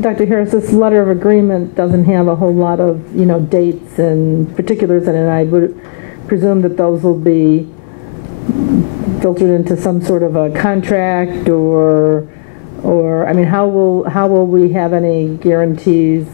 Dr. Harris, this letter of agreement doesn't have a whole lot of, dates and particulars in it. I would presume that those will be filtered into some sort of a contract or I mean, how will we have any guarantees?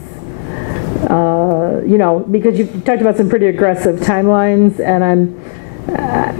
Because you talked about some pretty aggressive timelines, and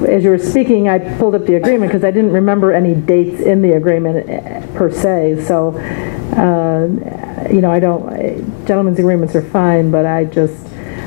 as you were speaking, I pulled up the agreement because I didn't remember any dates in the agreement per se. So, gentlemen's agreements are fine, but I'm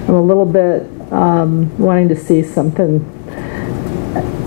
a little bit wanting to see something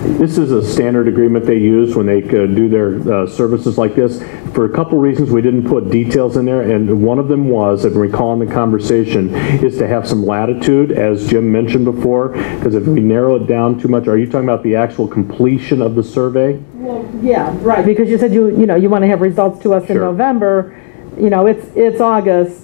This is a standard agreement they use when they do their services like this. For a couple reasons, we didn't put details in there, and one of them was, if recalling the conversation, is to have some latitude, as Jim mentioned before, because if we narrow it down too much, are you talking about the actual completion of the survey? Well, yeah, right, because you said you want to have results to us in November. It's August.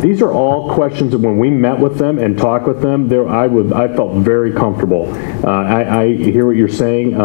These are all questions that when we met with them and talked with them, I felt very comfortable. I hear what you're saying.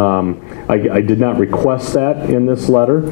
I did not request that in this letter.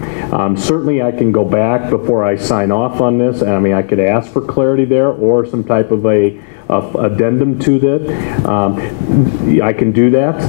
Certainly I can go back before I sign off on this. I mean, I could ask for clarity there or some type of a addendum to that. I can do that.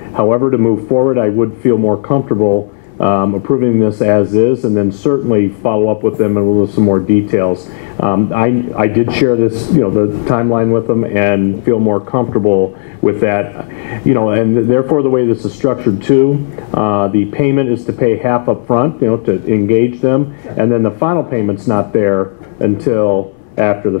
However, to move forward, I would feel more comfortable approving this as is, and then certainly follow up with them and with some more details. I did share this, the timeline with them and feel more comfortable with that, and therefore the way this is structured too, the payment is to pay half up front, to engage them, and then the final payment's not there until after the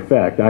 fact.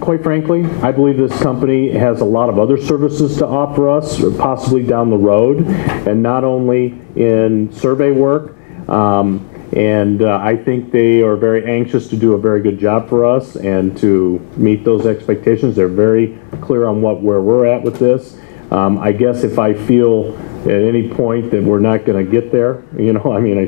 Quite frankly, I believe this company has a lot of other services to offer us, possibly down the road, and not only in survey work. I think they are very anxious to do a very good job for us and to meet those expectations. They're very clear on where we're at with this. I guess if I feel at any point that we're not going to get there, I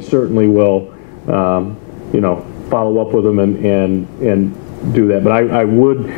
certainly will, follow up with them and do that. But I would,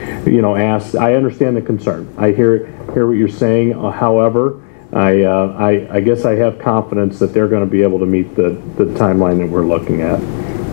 ask. I understand the concern. I hear what you're saying. However, I guess I have confidence that they're going to be able to meet the timeline that we're looking at.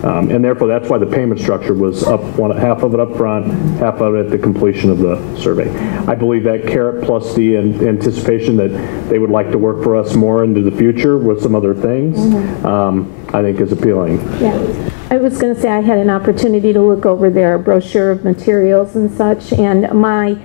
And therefore, that's why the payment structure was half of it up front, half of it at the completion of the survey. I believe that carrot plus the anticipation that they would like to work for us more into the future with some other things, I think is appealing. Yeah. I was going to say I had an opportunity to look over their brochure of materials and such, and my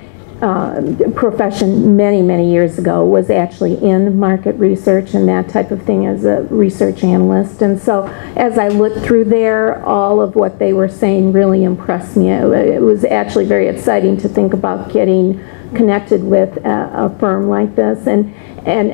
profession many years ago was actually in market research and that type of thing as a research analyst. And so as I looked through there, all of what they were saying really impressed me. It was actually very exciting to think about getting connected with a firm like this. And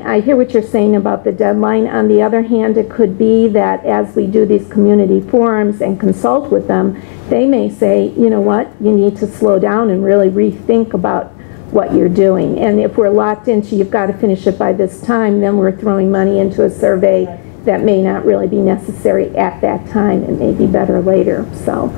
I hear what you're saying about the deadline. On the other hand, it could be that as we do these community forums and consult with them, they may say, you know what, you need to slow down and really rethink about what you're doing. And if we're locked into you've got to finish it by this time, then we're throwing money into a survey that may not really be necessary at that time. It may be better later. So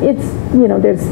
it's, there's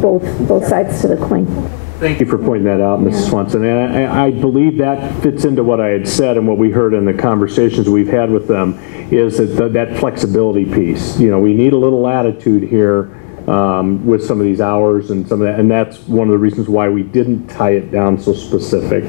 both sides to the coin. Thank you for pointing that out, Mrs. Swanson. And I believe that fits into what I had said and what we heard in the conversations we've had with them, is that flexibility piece. We need a little latitude here with some of these hours and some of that, and that's one of the reasons why we didn't tie it down so specific.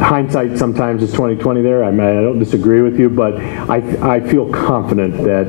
Hindsight sometimes is 20/20 there. I don't disagree with you, but I feel confident that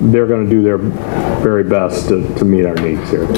they're going to do their very best to meet our needs here.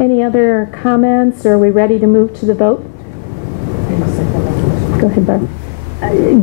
Any other comments, or are we ready to move to the vote? Go ahead, Beth.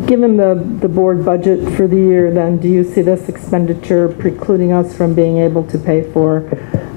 Given the board budget for the year, then, do you see this expenditure precluding us from being able to pay for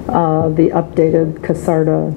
the updated CASARTA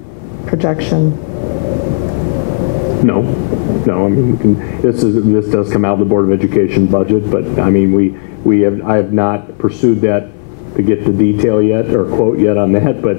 projection? No. I mean, this does come out of the Board of Education budget, but I mean, I have not pursued that to get the detail yet or quote yet on that, but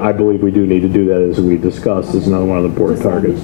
I believe we do need to do that, as we discussed, as another one of the board targets.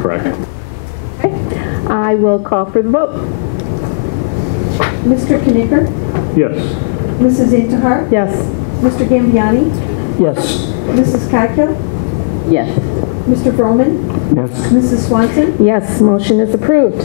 Correct. I will call for the vote. Mr. Knicker? Yes. Mrs. Intihar? Yes. Mr. Gambiani? Yes. Mrs. Kotkill? Yes. Mr. Broman? Yes. Mrs. Swanson? Yes, motion is approved.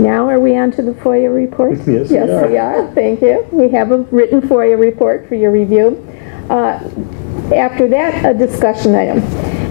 Now are we on to the FOIA report? Yes, we are. Thank you. We have a written FOIA report for your review. After that, a discussion item.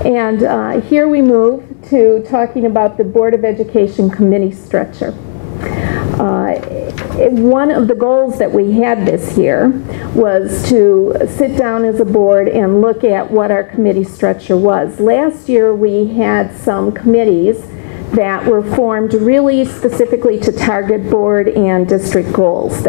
And here we move to talking about the Board of Education committee structure. One of the goals that we had this year was to sit down as a board and look at what our committee structure was. Last year we had some committees that were formed really specifically to target board and district goals.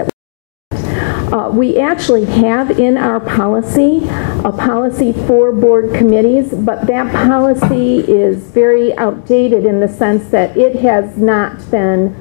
We actually have in our policy a policy for board committees, but that policy is very outdated in the sense that it has not been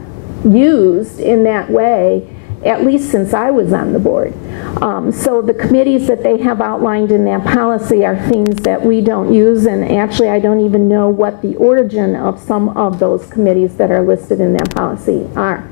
used in that way, at least since I was on the board. So the committees that they have outlined in that policy are things that we don't use, and actually I don't even know what the origin of some of those committees that are listed in that policy are.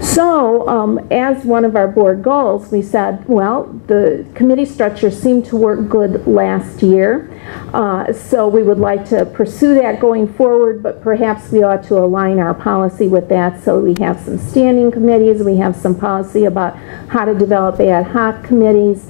So as one of our board goals, we said, well, the committee structure seemed to work good last year, so we would like to pursue that going forward, but perhaps we ought to align our policy with that. So we have some standing committees, we have some policy about how to develop ad hoc committees,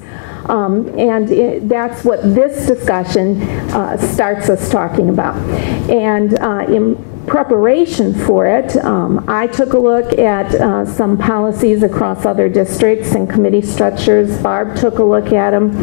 that's what this discussion starts us talking about. And in preparation for it, I took a look at some policies across other districts and committee structures. Barb took a look at them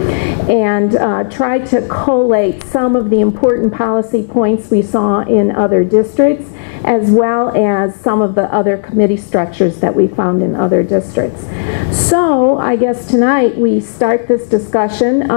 and tried to collate some of the important policy points we saw in other districts, as well as some of the other committee structures that we found in other districts. So I guess tonight we start this discussion.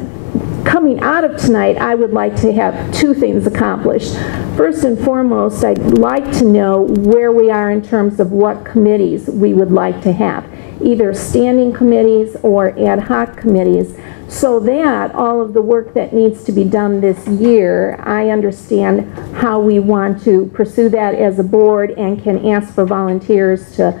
Coming out of tonight, I would like to have two things accomplished. First and foremost, I'd like to know where we are in terms of what committees we would like to have, either standing committees or ad hoc committees, so that all of the work that needs to be done this year, I understand how we want to pursue that as a board and can ask for volunteers to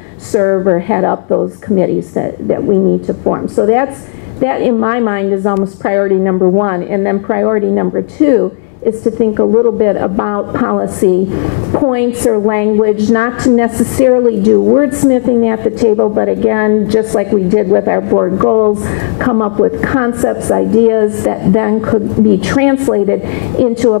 serve or head up those committees that we need to form. So that in my mind is almost priority number one. And then priority number two is to think a little bit about policy points or language, not to necessarily do wordsmithing at the table, but again, just like we did with our board goals, come up with concepts, ideas that then could be translated into a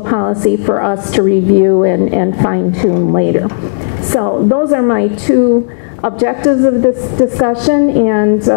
policy for us to review and fine-tune later. So those are my two objectives of this discussion, and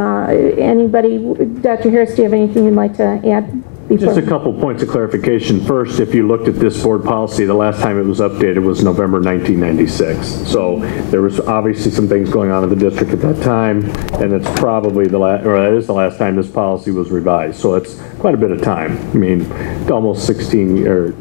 anybody, Dr. Harris, do you have anything you'd like to add? Just a couple points of clarification. First, if you looked at this board policy, the last time it was updated was November 1996. So there was obviously some things going on in the district at that time, and it's probably the last, or that is the last time this policy was revised. So it's quite a bit of time. I mean, almost 16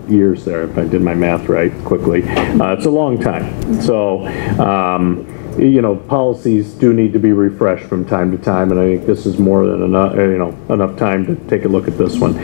years there, if I did my math right quickly. It's a long time. So, you know, policies do need to be refreshed from time to time, and I think this is more than enough, enough time to take a look at this one.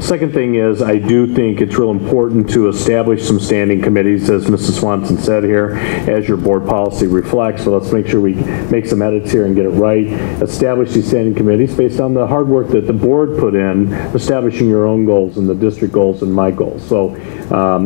Second thing is, I do think it's real important to establish some standing committees, as Mrs. Swanson said here, as your board policy reflects. So let's make sure we make some edits here and get it right. Establish these standing committees based on the hard work that the board put in, establishing your own goals and the district goals and my goals. So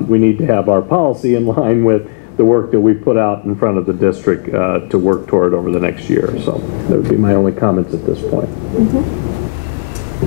we need to have our policy in line with the work that we put out in front of the district to work toward over the next year. So that would be my only comments at this point.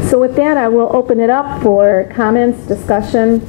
So with that, I will open it up for comments, discussion.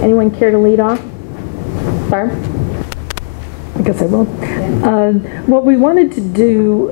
Anyone care to lead off? Barb? I guess I will. What we wanted to do,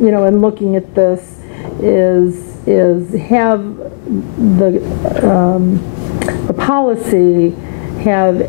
you know, in looking at this is have the policy have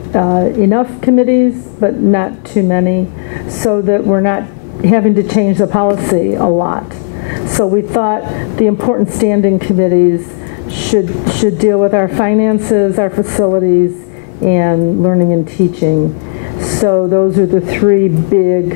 enough committees, but not too many, so that we're not having to change the policy a lot. So we thought the important standing committees should deal with our finances, our facilities, and learning and teaching. So those are the three big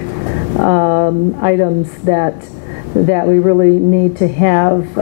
items that we really need to have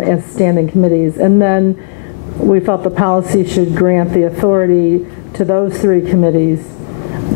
as standing committees. And then we felt the policy should grant the authority to those three committees,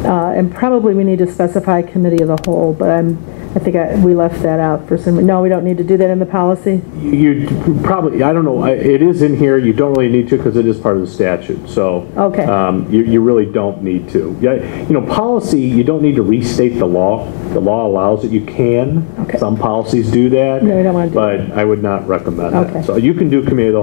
and probably we need to specify committee of the whole, but I think we left that out for some. No, we don't need to do that in the policy? You probably, I don't know, it is in here. You don't really need to because it is part of the statute. So okay. You really don't need to. You know, policy, you don't need to restate the law. The law allows it. You can. Okay. Some policies do that. No, we don't want to do that. But I would not recommend that. So you can do committee of the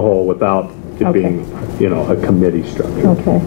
whole without it being, you know, a committee structure. Okay.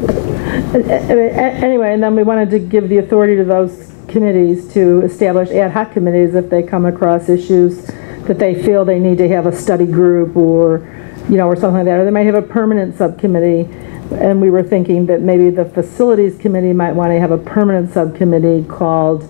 Anyway, and then we wanted to give the authority to those committees to establish ad hoc committees if they come across issues that they feel they need to have a study group or, you know, or something like that. Or they might have a permanent subcommittee. And we were thinking that maybe the facilities committee might want to have a permanent subcommittee called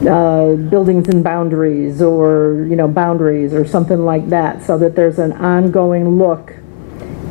buildings and boundaries, or, you know, boundaries or something like that, so that there's an ongoing look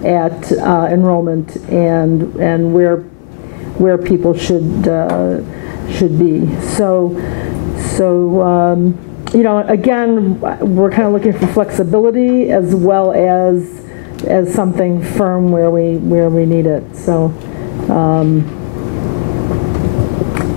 at enrollment and where people should be. So you know, again, we're kind of looking for flexibility as well as something firm where we need it. So.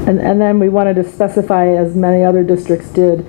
And then we wanted to specify, as many other districts did,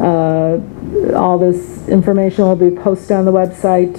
all this information will be posted on the website.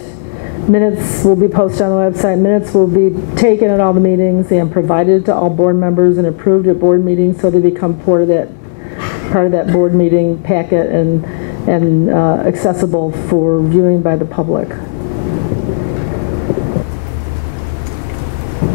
Minutes will be posted on the website. Minutes will be taken at all the meetings and provided to all board members and approved at board meetings, so they become part of that board meeting packet and accessible for viewing by the public.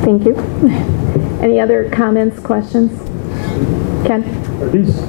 Thank you. Any other comments, questions? Ken?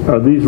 Are these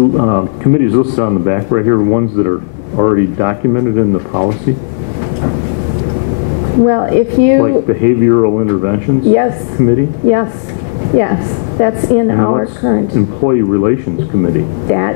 committees listed on the back right here ones that are already documented in the policy? Well, if you... Like Behavioral Interventions Yes. Committee? Yes, yes. That's in our current... Employee Relations Committee. That,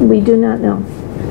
we do not know.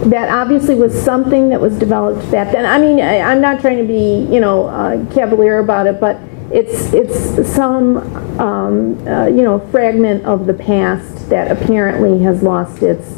That obviously was something that was developed back then. I mean, I'm not trying to be, you know, cavalier about it, but it's some, you know, fragment of the past that apparently has lost its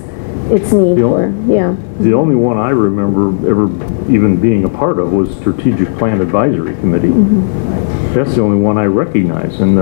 need for, yeah. The only one I remember ever even being a part of was Strategic Plan Advisory Committee. Mm-hmm. That's the only one I recognize. And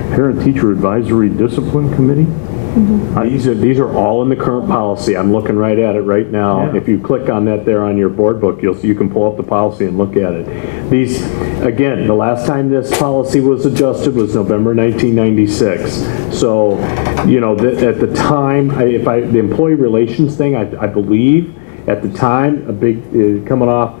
Parent-Teacher Advisory Discipline Committee. Mm-hmm. These are all in the current policy. I'm looking right at it right now. Yeah. If you click on that there on your board book, you can pull up the policy and look at it. These, again, the last time this policy was adjusted was November 1996. So, you know, at the time, the employee relations thing, I believe at the time, a big coming off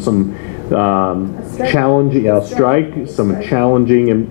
some challenging challenging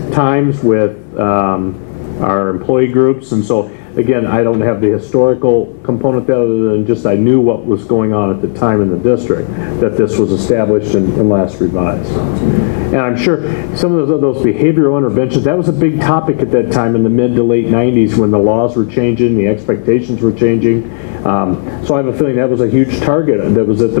times with our employee groups, and so again, I don't have the historical component other than just I knew what was going on at the time in the district, that this was established and last revised. And I'm sure some of those behavioral interventions, that was a big topic at that time in the mid to late 90s when the laws were changing, the expectations were changing. So I have a feeling that was a huge target that was at the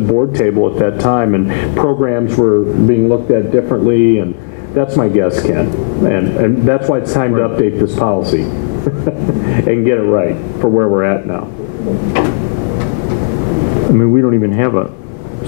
board table at that time, and programs were being looked at differently, and that's my guess, Ken. And that's why it's time to update this policy and get it right for where we're at now. I mean, we don't even have a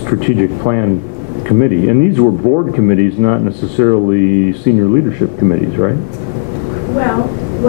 strategic plan committee. And these were board committees, not necessarily senior leadership committees, right? Well,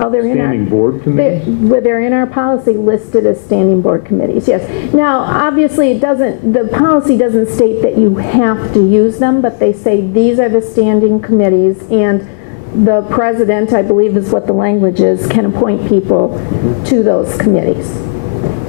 they're standing board committees? They're in our policy listed as standing board committees, yes. Now, obviously, the policy doesn't state that you have to use them, but they say these are the standing committees, and the president, I believe is what the language is, can appoint people to those committees.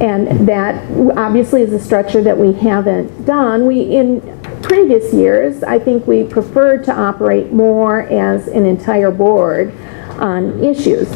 And that obviously is a structure that we haven't done. In previous years, I think we preferred to operate more as an entire board on issues.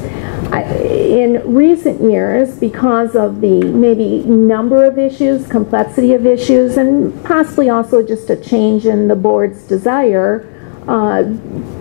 In recent years, because of the maybe number of issues, complexity of issues, and possibly also just a change in the board's desire,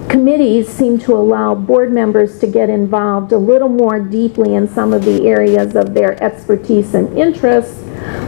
committees seem to allow board members to get involved a little more deeply in some of the areas of their expertise and interests,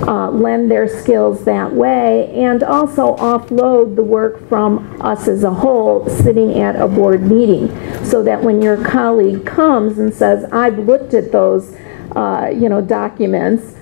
lend their skills that way, and also offload the work from us as a whole sitting at a board meeting, so that when your colleague comes and says, I've looked at those documents,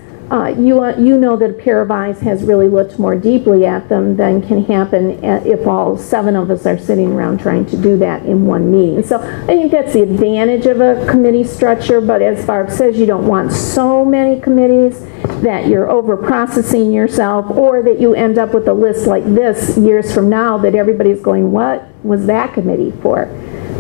you know that a pair of eyes has really looked more deeply at them than can happen if all 7 of us are sitting around trying to do that in one meeting. So I think that's the advantage of a committee structure, but as Barb says, you don't want so many committees that you're over-processing yourself, or that you end up with a list like this years from now that everybody's going, what was that committee for?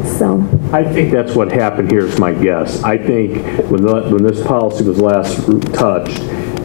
So I think that's what happened here is my guess. I think when this policy was last touched,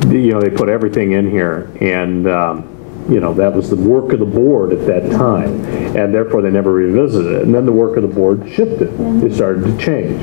they put everything in here, and that was the work of the board at that time, and therefore they never revisited it. And then the work of the board shifted. It started to change,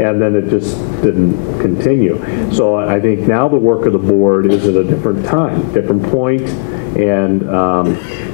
and then it just didn't continue. So I think now the work of the board is at a different time, different point And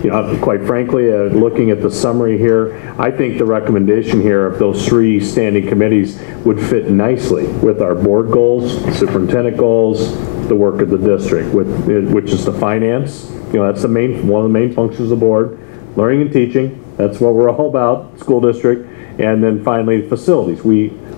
you know, quite frankly, looking at the summary here, I think the recommendation here of those 3 standing committees would fit nicely with our board goals, superintendent goals, the work of the district, which is the finance. You know, that's one of the main functions of the board. Learning and teaching, that's what we're all about, school district. And then finally, facilities.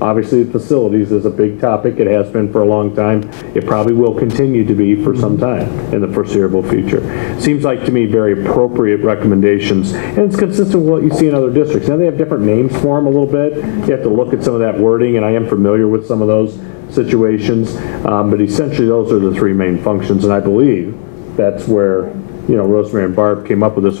Obviously, facilities is a big topic. It has been for a long time. It probably will continue to be for some time in the foreseeable future. Seems like to me very appropriate recommendations, and it's consistent with what you see in other districts. Now they have different names for them a little bit. You have to look at some of that wording, and I am familiar with some of those situations. But essentially, those are the 3 main functions, and I believe that's where, you know, Rosemary and Barb came up with this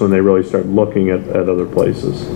when they really started looking at other places.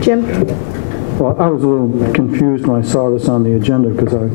Jim? Well, I was a little confused when I saw this on the agenda because I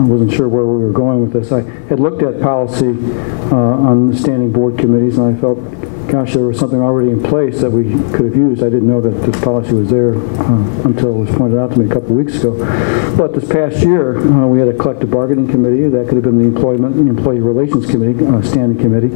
wasn't sure where we were going with this. I had looked at policy on the standing board committees, and I felt, gosh, there was something already in place that we could have used. I didn't know that this policy was there until it was pointed out to me a couple of weeks ago. But this past year, we had a collective bargaining committee. That could have been the employee relations committee, standing committee.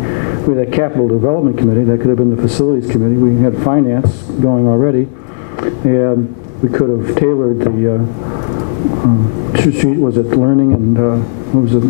We had a capital development committee. That could have been the facilities committee. We had finance going already. And we could have tailored the, was it learning and, what was it?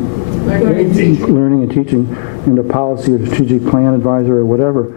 Learning and teaching into policy or strategic plan advisor or whatever.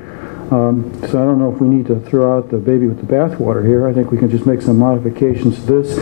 So I don't know if we need to throw out the baby with the bathwater here. I think we can just make some modifications to this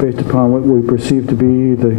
based upon what we perceive to be the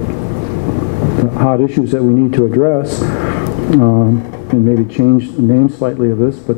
hot issues that we need to address, and maybe change the name slightly of this, but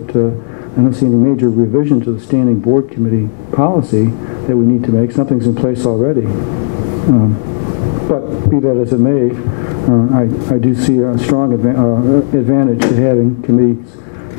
I don't see any major revision to the standing board committee policy that we need to make. Something's in place already. But be that as it may, I do see a strong advantage to having committees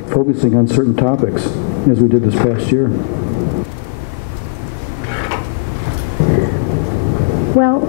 focusing on certain topics, as we did this past year. Well,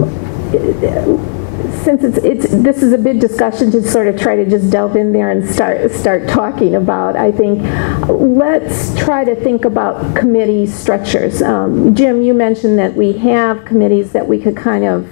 since this is a big discussion to sort of try to just delve in there and start talking about, I think let's try to think about committee structures. Jim, you mentioned that we have committees that we could kind of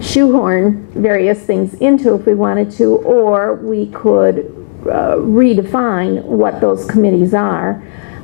shoehorn various things into if we wanted to, or we could redefine what those committees are.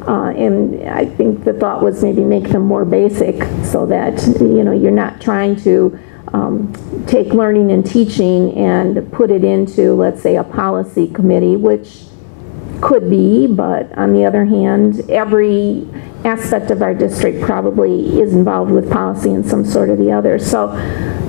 And I think the thought was maybe make them more basic so that, you know, you're not trying to take learning and teaching and put it into, let's say, a policy committee, which could be, but on the other hand, every aspect of our district probably is involved with policy in some sort or the other. So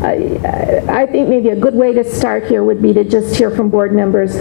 I think maybe a good way to start here would be to just hear from board members.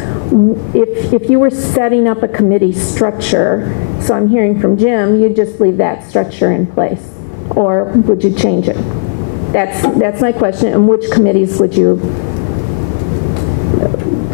If you were setting up a committee structure, so I'm hearing from Jim, you'd just leave that structure in place, or would you change it? That's my question. And which committees would you have?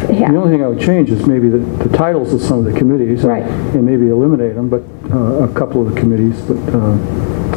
The only thing I would change is maybe the titles of some of the committees, right, and maybe eliminate them, but a couple of the committees, but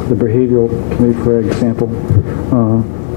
the behavioral committee, for example,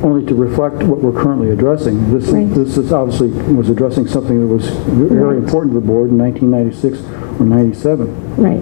only to reflect what we're currently addressing. This is obviously was addressing something that was very important to the board in 1996 or 97. Right.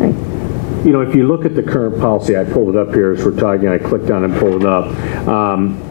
Right. You know, if you look at the current policy, I pulled it up here as we're talking, I clicked on it and pulled it up.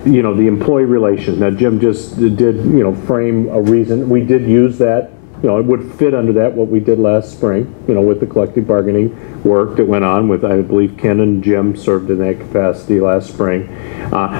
You know, the employee relations. Now, Jim just did, you know, frame a reason. We did use that. You know, it would fit under that, what we did last spring, you know, with the collective bargaining work that went on with, I believe, Ken and Jim served in that capacity last spring.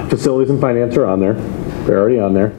Facilities and finance are on there. They're already on there.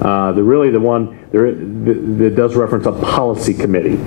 The one that does reference a policy committee.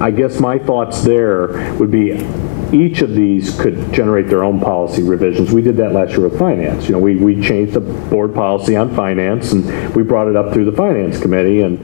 I guess my thoughts there would be each of these could generate their own policy revisions. We did that last year with finance. You know, we changed the board policy on finance, and we brought it up through the finance committee, and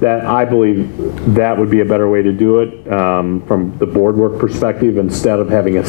that, I believe, that would be a better way to do it from the board work perspective, instead of having a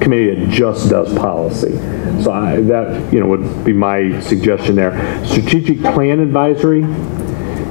committee that just does policy. So that, you know, would be my suggestion there. Strategic plan advisory.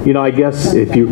You know, I guess if you,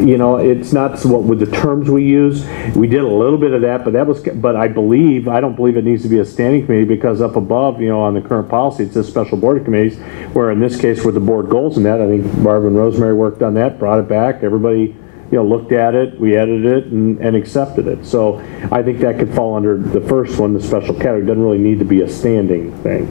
you know, it's not what with the terms we use. We did a little bit of that, but I don't believe it needs to be a standing committee, because up above, you know, on the current policy, it says special board committees, where in this case, with the board goals and that, I think Barb and Rosemary worked on that, brought it back. Everybody looked at it, we edited it, and accepted it. So I think that could fall under the first one, the special category. It doesn't really need to be a standing thing.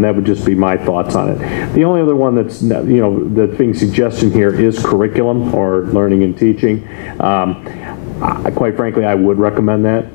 That would just be my thoughts on it. The only other one that's, that's being suggested here is curriculum or learning and teaching. Quite frankly, I would recommend that.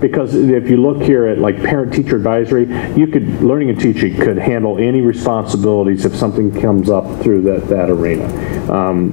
Because if you look here at like parent-teacher advisory, learning and teaching could handle any responsibilities if something comes up through that arena.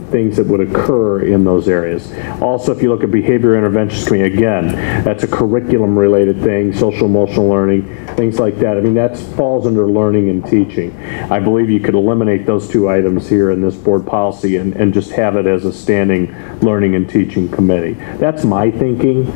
Things that would occur in those areas. Also, if you look at behavior interventions committee, again, that's a curriculum-related thing, social emotional learning, things like that. I mean, that falls under learning and teaching. I believe you could eliminate those two items here in this board policy and just have it as a standing learning and teaching committee. That's my thinking.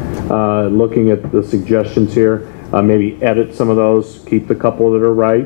Looking at the suggestions here, maybe edit some of those, keep the couple that are right,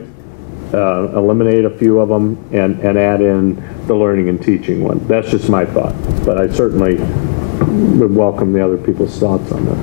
eliminate a few of them, and add in the learning and teaching one. That's just my thought, but I certainly would welcome the other people's thoughts on that.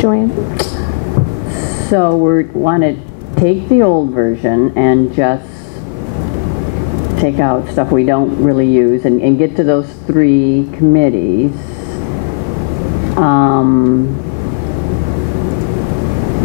Joanne? So we want to take the old version and just take out stuff we don't really use and get to those 3 committees.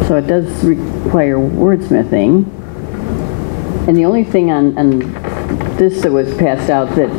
So it does require wordsmithing. And the only thing on this that was passed out that,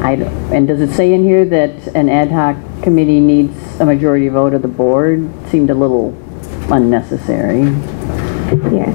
and does it say in here that an ad hoc committee needs a majority vote of the board? Seemed a little unnecessary. Yeah.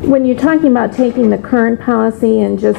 When you're talking about taking the current policy and just,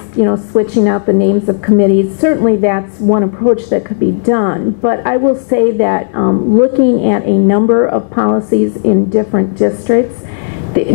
switching out the names of committees, certainly that's one approach that could be done. But I will say that looking at a number of policies in different districts,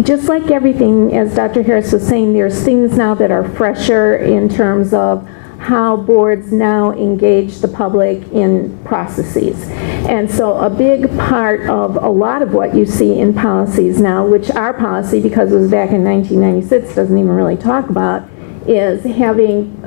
just like everything, as Dr. Harris was saying, there's things now that are fresher in terms of how boards now engage the public in processes. And so a big part of a lot of what you see in policies now, which our policy, because it was back in 1996, doesn't even really talk about, is having,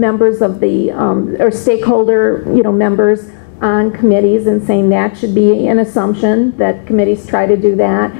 members of the, or stakeholder, members on committees and saying that should be an assumption that committees try to do that.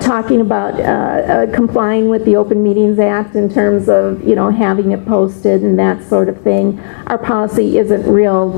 Talking about complying with the Open Meetings Act in terms of, having it posted and that sort of thing. Our policy isn't real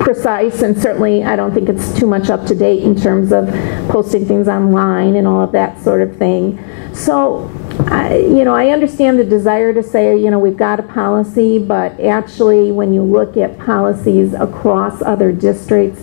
precise, and certainly I don't think it's too much up to date in terms of posting things online and all of that sort of thing. So, I understand the desire to say, we've got a policy, but actually when you look at policies across other districts,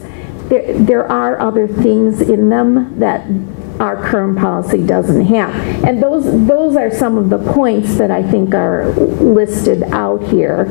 there are other things in them that our current policy doesn't have. And those are some of the points that I think are listed out here.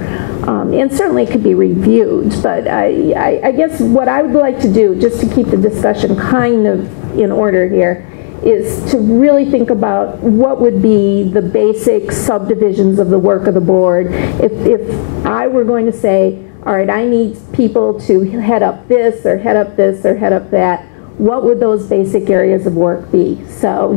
And certainly could be reviewed, but I guess what I would like to do, just to keep the discussion kind of in order here, is to really think about what would be the basic subdivisions of the work of the board. If I were going to say, all right, I need people to head up this, or head up this, or head up that, what would those basic areas of work be? So,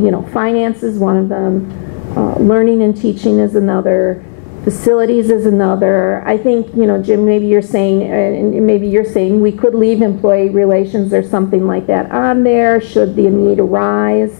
finance is one of them, learning and teaching is another, facilities is another. I think, Jim, maybe you're saying we could leave employee relations or something like that on there should the need arise.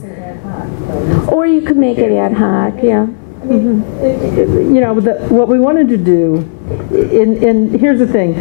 Or you could make it ad hoc, yeah. What we wanted to do, and here's the thing,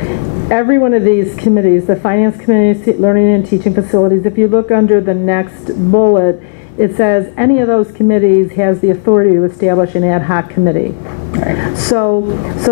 every one of these committees, the finance committee, learning and teaching facilities, if you look under the next bullet, it says any of those committees has the authority to establish an ad hoc committee. Right. So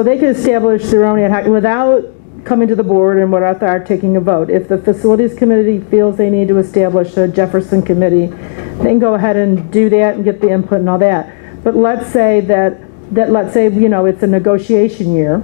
they could establish their own ad hoc without coming to the board and without our taking a vote. If the facilities committee feels they need to establish a Jefferson committee, they can go ahead and do that and get the input and all that. But let's say it's a negotiation year,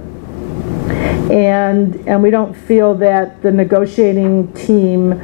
and we don't feel that the negotiating team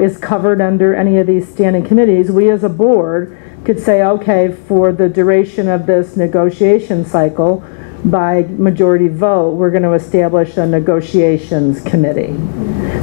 is covered under any of these standing committees. We as a board could say, okay, for the duration of this negotiation cycle, by majority vote, we're going to establish a negotiations committee.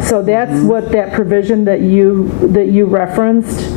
So that's what that provision that you referenced,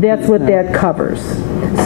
that's what that covers.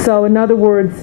So in other words,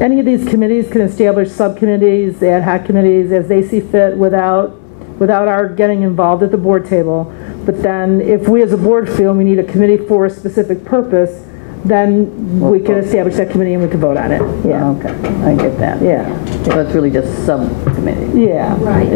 any of these committees can establish subcommittees, ad hoc committees as they see fit without our getting involved at the board table. But then if we as a board feel we need a committee for a specific purpose, then we can establish that committee and we can vote on it. Yeah. Okay, I get that. Yeah. So it's really just subcommittee. Yeah. Right.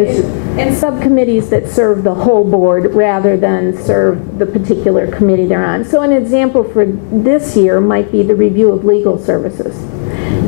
And subcommittees that serve the whole board rather than serve the particular committee they're on. So an example for this year might be the review of legal services.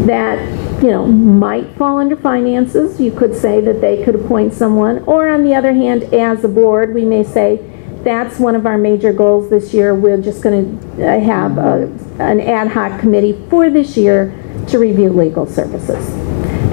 That, you know, might fall under finances. You could say that they could appoint someone. Or on the other hand, as a board, we may say, that's one of our major goals this year. We're just going to have an ad hoc committee for this year to review legal services.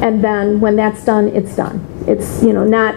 And then when that's done, it's done. It's, you know, not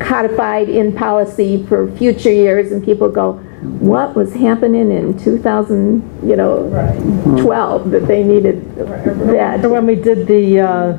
codified in policy for future years, and people go, what was happening in 2012 that they needed that? When we did the,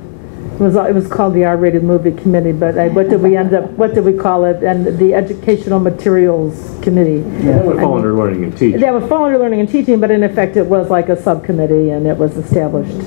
it was called the R-rated movie committee, but what did we call it? And the educational materials committee. That would fall under learning and teaching. That would fall under learning and teaching, but in effect it was like a subcommittee, and it was established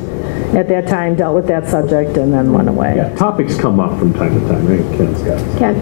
at that time, dealt with that subject, and then went away. Yeah, topics come up from time to time. I think Ken's got it. Ken?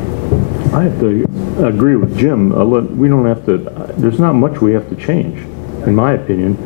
I have to agree with Jim. We don't have to, there's not much we have to change, in my opinion.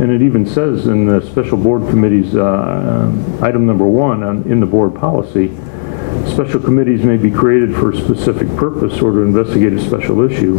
And it even says in the special board committees, item number 1 in the board policy, special committees may be created for a specific purpose or to investigate a special issue.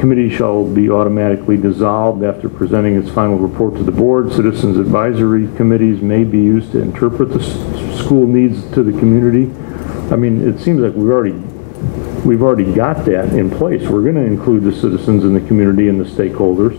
Committee shall be automatically dissolved after presenting its final report to the board. Citizens advisory committees may be used to interpret the school needs to the community. I mean, it seems like we've already got that in place. We're going to include the citizens in the community and the stakeholders.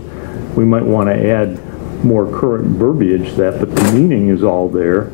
We might want to add more current verbiage to that, but the meaning is all there.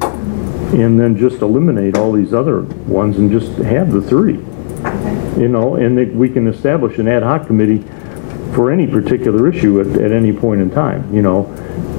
And then just eliminate all these other ones and just have the 3. You know, and we can establish an ad hoc committee for any particular issue at any point in time. You know,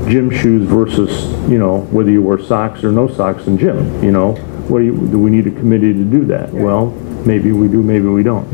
gym shoes versus, you know, whether you wear socks or no socks in gym. You know, do we need a committee to do that? Well, maybe we do, maybe we don't.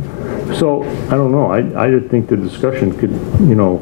So I don't know. I just think the discussion could, you know,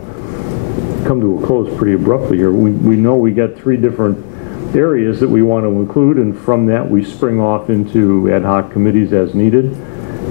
come to a close pretty abruptly here. We know we got 3 different areas that we want to include, and from that we spring off into ad hoc committees as needed,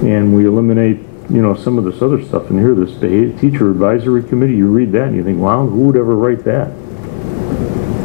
and we eliminate, you know, some of this other stuff in here. This teacher advisory committee, you read that and you think, wow, who would ever write that?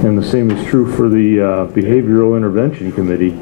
And the same is true for the behavioral intervention committee.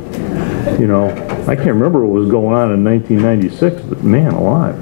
You know, I can't remember what was going on in 1996, but man alive,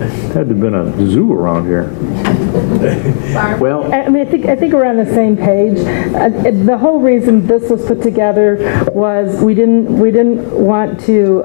it had to have been a zoo around here. Well, I mean, I think we're on the same page. The whole reason this was put together was we didn't want to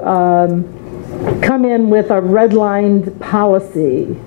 come in with a redlined policy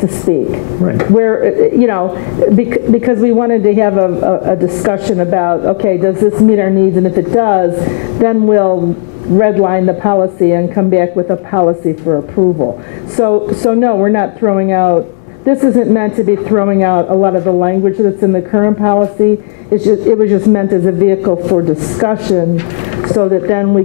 to speak. Right. Where, you know, because we wanted to have a discussion about, okay, does this meet our needs? And if it does, then we'll redline the policy and come back with a policy for approval. So no, we're not throwing out, this isn't meant to be throwing out a lot of the language that's in the current policy. It was just meant as a vehicle for discussion so that then we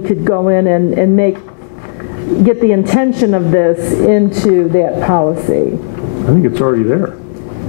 could go in and get the intention of this into that policy. I think it's already there.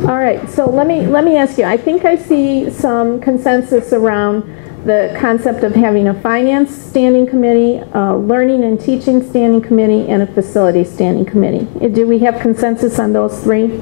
All right, so let me ask you, I think I see some consensus around the concept of having a finance standing committee, a learning and teaching standing committee, and a facility standing committee. Do we have consensus on those 3?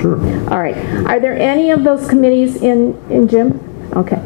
Sure. All right. Are there any of those committees in Jim? Okay.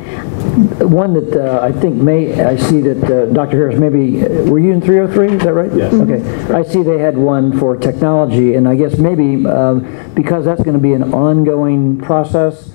One that I think I see that Dr. Harris, maybe, were you in 303? Is that right? Yes. Okay. I see they had one for technology, and I guess maybe because that's going to be an ongoing process,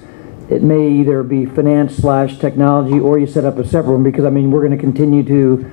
it may either be finance/technology, or you set up a separate one, because I mean we're going to continue to,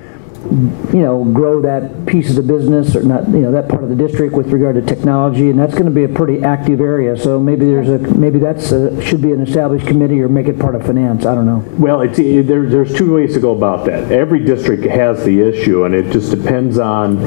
you know, grow that piece of the business, or not, you know, that part of the district with regard to technology, and that's going to be a pretty active area. So maybe that's should be an established committee, or make it part of finance. I don't know. Well, there's 2 ways to go about that. Every district has the issue, and it just depends on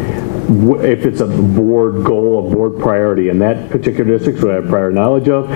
if it's a board goal, a board priority. In that particular district, so I have prior knowledge of,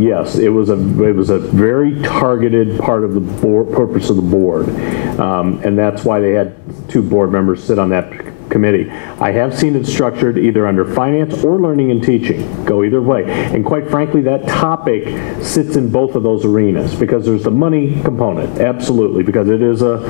yes, it was a very targeted part of the board, purpose of the board, and that's why they had 2 board members sit on that committee. I have seen it structured either under finance or learning and teaching. Go either way. And quite frankly, that topic sits in both of those arenas, because there's the money component, absolutely, because it is a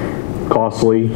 costly,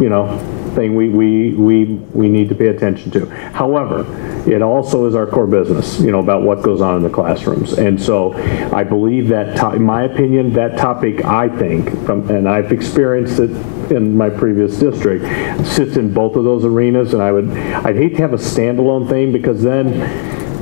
you know, thing we need to pay attention to. However, it also is our core business, about what goes on in the classrooms. And so I believe that, in my opinion, that topic, I think, and I've experienced it in my previous district, sits in both of those arenas, and I'd hate to have a standalone thing, because then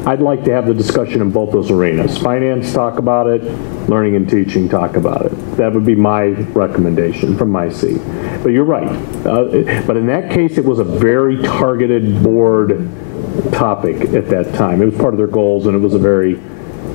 I'd like to have the discussion in both those arenas. Finance, talk about it. Learning and teaching, talk about it. That would be my recommendation from my seat. But you're right. But in that case, it was a very targeted board topic at that time. It was part of their goals, and it was a very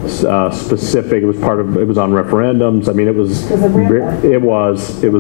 specific. It was on referendums. I mean, it was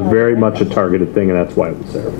very much a targeted thing, and that's why it was there.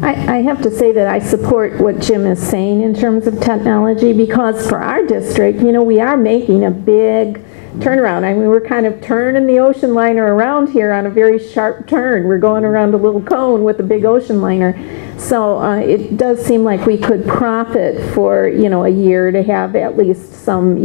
I have to say that I support what Jim is saying in terms of technology, because for our district, we are making a big turnaround. I mean, we're kind of turning the ocean liner around here on a very sharp turn. We're going around a little cone with a big ocean liner. So it does seem like we could profit for, a year to have at least some,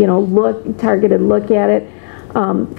targeted look at it.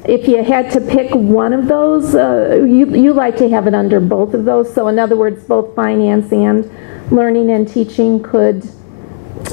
If you had to pick one of those, you like to have it under both of those. So in other words, both finance and learning and teaching could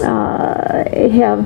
have.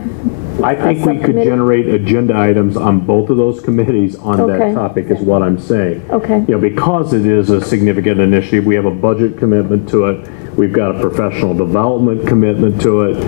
I think we could generate agenda items on both of those committees on that topic, is what I'm saying. Okay. Because it is a significant initiative, we have a budget commitment to it. We've got a professional development commitment to it.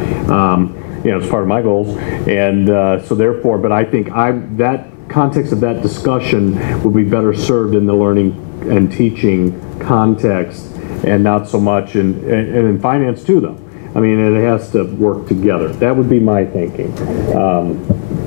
It's part of my goals, and so therefore. But I think that context of that discussion would be better served in the learning and teaching context, and not so much in finance too, though. I mean, it has to work together. That would be my thinking.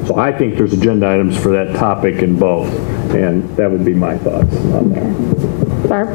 So I think there's agenda items for that topic in both, and that would be my thoughts on that. Barb?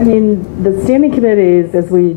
I mean, the standing committees, as we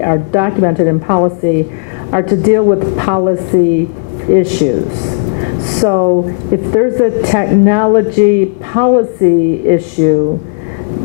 are documented in policy, are to deal with policy issues. So if there's a technology policy issue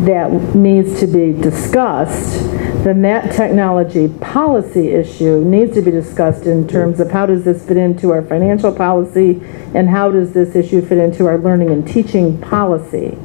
that needs to be discussed, then that technology policy issue needs to be discussed in terms of how does this fit into our financial policy, and how does this issue fit into our learning and teaching policy.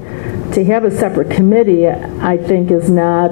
To have a separate committee, I think, is not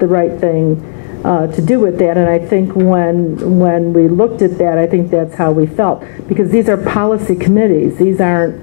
the right thing to do with that. And I think when we looked at that, I think that's how we felt, because these are policy committees. These aren't,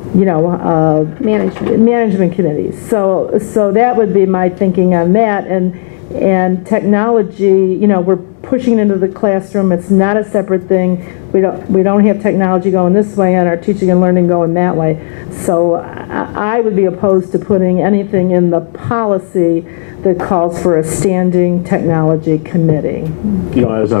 management committees. So that would be my thinking on that. And technology, we're pushing it into the classroom. It's not a separate thing. We don't have technology going this way and our teaching and learning going that way. So I would be opposed to putting anything in the policy that calls for a standing technology committee. As I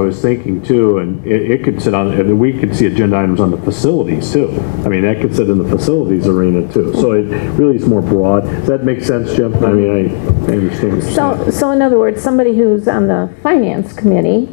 was thinking too, and it could sit on, and we could see agenda items on the facilities too. I mean, that could sit in the facilities arena too. So it really is more broad. Does that make sense, Jim? I mean, I understand what you're saying. So in other words, somebody who's on the finance committee,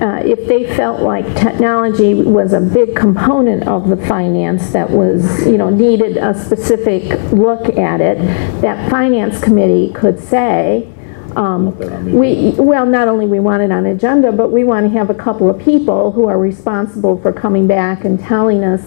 if they felt like technology was a big component of the finance that was, needed a specific look at it, that finance committee could say, not only we want it on agenda, but we want to have a couple of people who are responsible for coming back and telling us,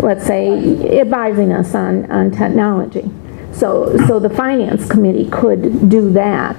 let's say, advising us on technology. So the finance committee could do that.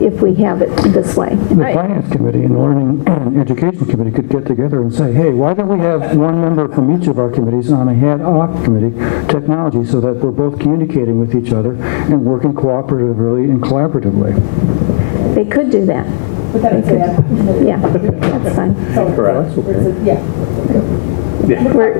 If we have it this way. The Finance Committee and the Learning and Education Committee could get together and say, hey, why don't we have one member from each of our committees on a ad hoc committee, technology, so that we're both communicating with each other and working cooperatively and collaboratively. They could do that. But that would say ad hoc committee. Yeah, that's fine. Correct.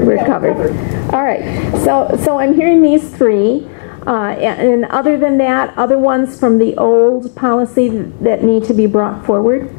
We're covered. All right, so I'm hearing these three. And other than that, other ones from the old policy that need to be brought forward,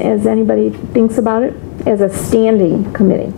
as anybody thinks about it, as a standing committee.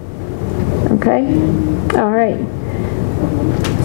Okay? All right.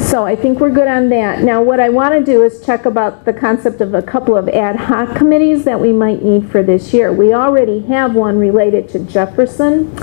So I think we're good on that. Now what I want to do is check about the concept of a couple of ad hoc committees that we might need for this year. We already have one related to Jefferson.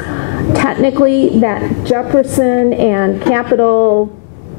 Technically, that Jefferson and capital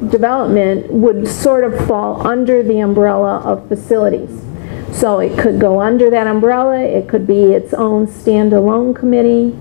development would sort of fall under the umbrella of facilities. So it could go under that umbrella. It could be its own standalone committee.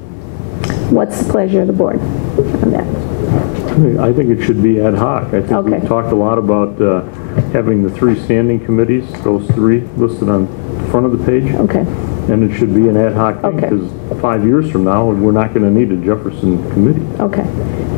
What's the pleasure of the board on that? I think it should be ad hoc. I think Okay. we've talked a lot about having the 3 standing committees, those 3 listed on the front of the page. Okay. And it should be an ad hoc thing, Okay. because 5 years from now, we're not going to need a Jefferson committee. Okay.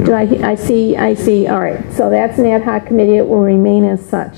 Do I see, all right. So that's an ad hoc committee. It will remain as such.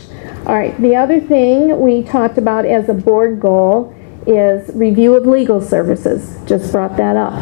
All right. The other thing we talked about as a board goal is review of legal services. Just brought that up.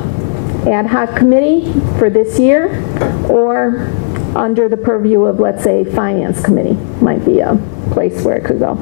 Ad hoc committee for this year, or under the purview of, let's say, finance committee might be a place where it could go.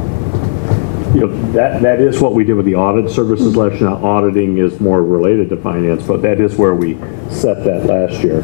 You know, that is what we did with the audit services last year. Now, auditing is more related to finance, but that is where we set that last year.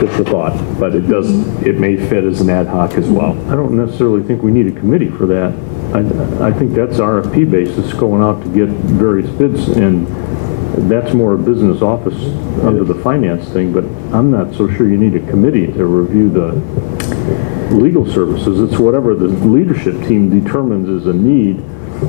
Just a thought, but it may fit as an ad hoc as well. I don't necessarily think we need a committee for that. I think that's RFP basis going out to get various bids, and that's more a business office under the finance thing, but I'm not so sure you need a committee to review the legal services. It's whatever the leadership team determines is a need,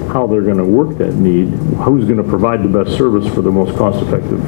how they're going to work that need, who's going to provide the best service for the most cost-effective,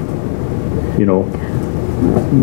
you know.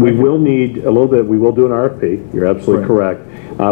We will need a little bit, we will do an RFP, you're absolutely correct.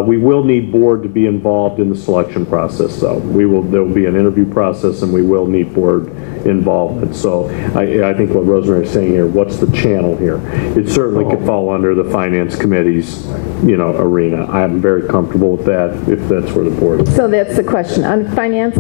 We will need board to be involved in the selection process, though. There will be an interview process, and we will need board involvement. So I think what Rosemary is saying here, what's the channel here? It certainly could fall under the finance committee's, you know, arena. I'm very comfortable with that if that's where the board is. So that's the question. On finance?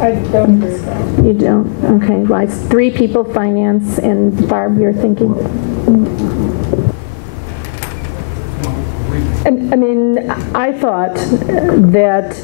I don't agree with that. You don't? Okay. Well, it's 3 people finance, and Barb, you're thinking? I mean, I thought that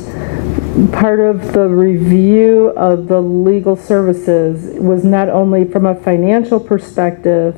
part of the review of the legal services was not only from a financial perspective,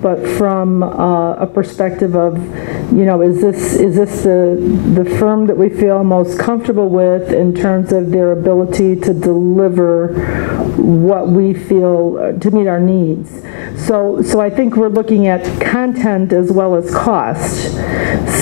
but from a perspective of, you know, is this the firm that we feel most comfortable with in terms of their ability to deliver what we feel to meet our needs. So I think we're looking at content as well as cost.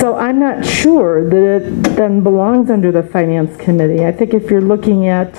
So I'm not sure that it then belongs under the finance committee. I think if you're looking at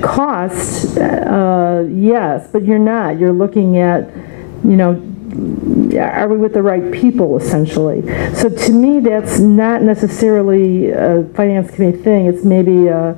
cost, yes, but you're not. You're looking at, you know, are we with the right people, essentially? So to me, that's not necessarily a finance committee thing. It's maybe, you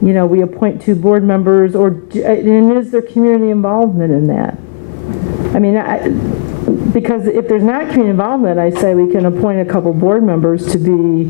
know, we appoint 2 board members, and is there community involvement in that? I mean, because if there's not community involvement, I say we can appoint a couple board members to be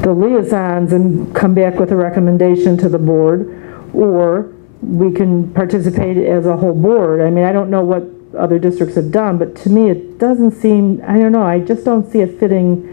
the liaisons and come back with a recommendation to the board, or we can participate as a whole board. I mean, I don't know what other districts have done, but to me it doesn't seem, I don't know, I just don't see it fitting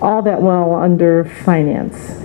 all that well under finance.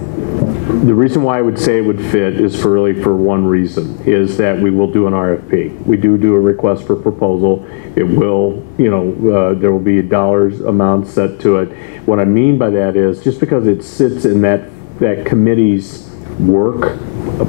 The reason why I would say it would fit is for one reason, is that we will do an RFP. We do a request for proposal. It will, you know, there will be a dollars amount set to it. What I mean by that is just because it sits in that committee's work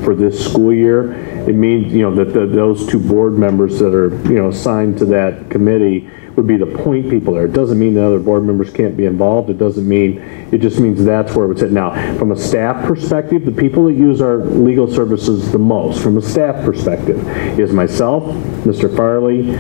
for this school year, it means, you know, that those 2 board members that are, you know, assigned to that committee would be the point people there. It doesn't mean the other board members can't be involved. It doesn't mean, it just means that's where it would sit. Now, from a staff perspective, the people that use our legal services the most, from a staff perspective, is myself, Mr. Farley,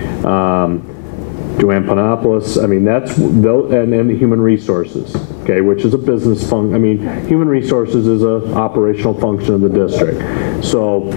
Joanne Panopoulos. I mean, and human resources, okay, which is a business function. I mean, human resources is an operational function of the district. So,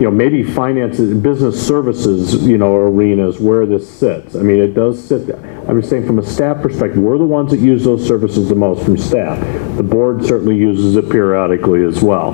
you know, maybe finance, business services, you know, arenas where this sits. I mean, it does sit there. I'm just saying from a staff perspective, we're the ones that use those services the most from staff. The board certainly uses it periodically as well.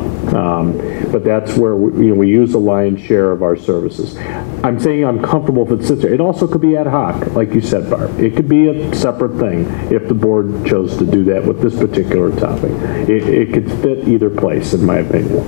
But that's where we use the lion's share of our services. I'm saying I'm comfortable if it sits there. It also could be ad hoc, like you said, Barb. It could be a separate thing if the board chose to do that with this particular topic. It could fit either place, in my opinion.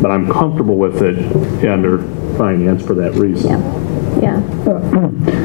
But I'm comfortable with it under finance for that reason. Yeah.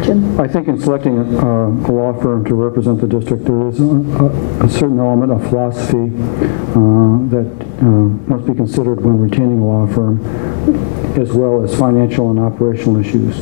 Jim? I think in selecting a law firm to represent the district, there is a certain element of philosophy that must be considered when retaining a law firm, as well as financial and operational issues.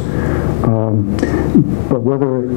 But whether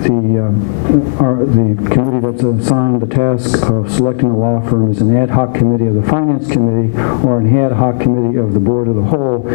the committee that's assigned the task of selecting a law firm is an ad hoc committee of the finance committee or an ad hoc committee of the board of the whole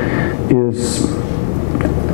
is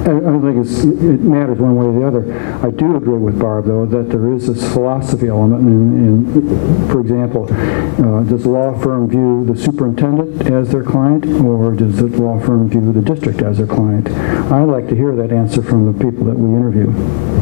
don't think it matters one way or the other. I do agree with Barb, though, that there is this philosophy element. For example, does the law firm view the superintendent as their client, or does the law firm view the district as their client? I'd like to hear that answer from the people that we interview.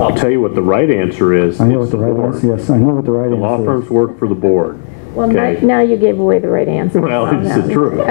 I'll tell you what the right answer is. I know what the right answer is. Yes, I know what the right answer is. The law firms work for the board. Well, now you gave away the right answer. Well, it's the truth.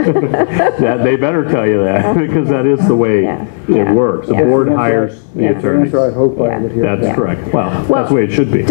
They better tell you that, because that is the way it works. The board hires the attorneys. That's what I hope I would hear. That's correct. Well, that's the way it should be.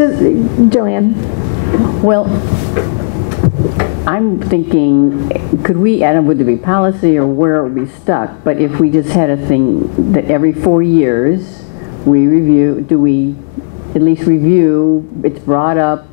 Joanne? Well, I'm thinking, could we, and would there be policy or where it would be stuck, but if we just had a thing that every 4 years we review, do we at least review, it's brought up,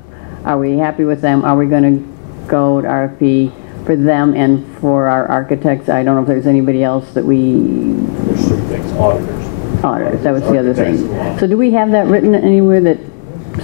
are we happy with them, are we going to go to RFP for them and for our architects? I don't know if there's anybody else that we... There's certain things, auditors. Auditors, that was the other thing. So do we have that written anywhere that,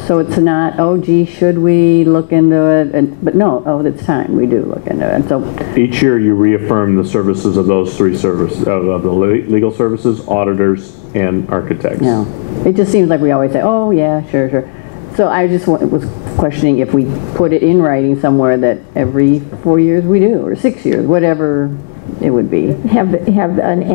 so it's not, oh gee, should we look into it? But no, it's time, we do look into it. So each year you reaffirm the services of those three services, of the legal services, auditors, and architects. Yeah, it just seems like we always say, oh yeah, sure. So I just was questioning if we put it in writing somewhere that every 4 years we do, or 6 years, whatever it would be. Have an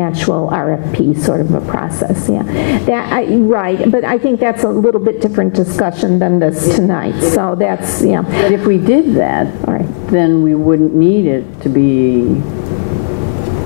actual RFP sort of a process, yeah. Right, but I think that's a little bit different discussion than this tonight, so that's, yeah. But if we did that, then we wouldn't need it to be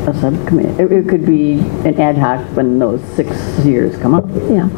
a subcommittee. It could be an ad hoc when those 6 years come up. Yeah.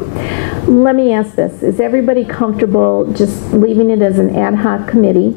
Let me ask this. Is everybody comfortable just leaving it as an ad hoc committee,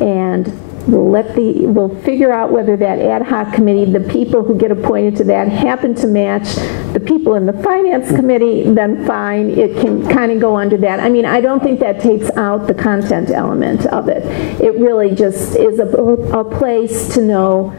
and we'll figure out whether that ad hoc committee, the people who get appointed to that happen to match the people in the finance committee, then fine, it can kind of go under that. I mean, I don't think that takes out the content element of it. It really just is a place to know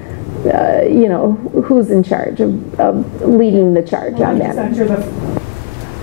who's in charge of leading the charge on that.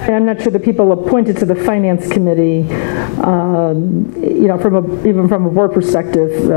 I'm not sure the people appointed to the finance committee, even from a board perspective,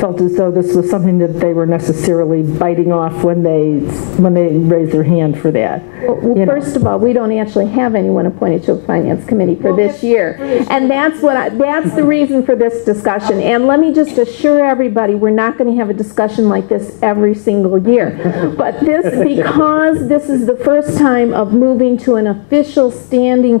felt as though this was something that they were necessarily biting off when they raised their hand for that. Well, first of all, we don't actually have anyone appointed to a finance committee for this year, and that's the reason for this discussion. And let me just assure everybody, we're not going to have a discussion like this every single year, but because this is the first time of moving to an official standing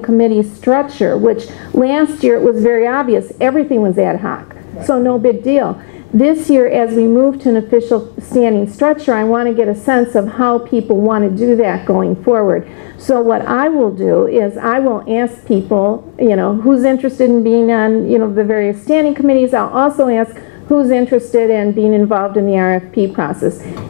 committee structure, which last year it was very obvious everything was ad hoc, so no big deal. This year, as we move to an official standing structure, I want to get a sense of how people want to do that going forward. So what I will do is I will ask people, who's interested in being on, the various standing committees. I'll also ask who's interested in being involved in the RFP process.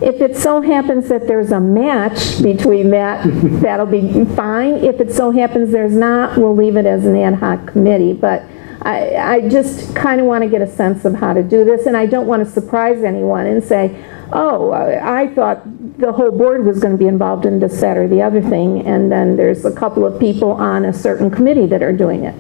If it so happens that there's a match between that, that'll be fine. If it so happens there's not, we'll leave it as an ad hoc committee. But I just kind of want to get a sense of how to do this, and I don't want to surprise anyone and say, oh, I thought the whole board was going to be involved in this, that, or the other thing, and then there's a couple of people on a certain committee that are doing it.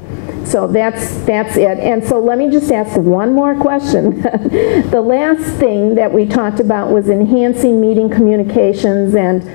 So that's it. And so let me just ask one more question. The last thing that we talked about was enhancing meeting communications and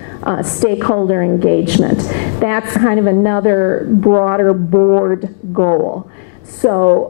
stakeholder engagement. That's kind of another broader board goal. So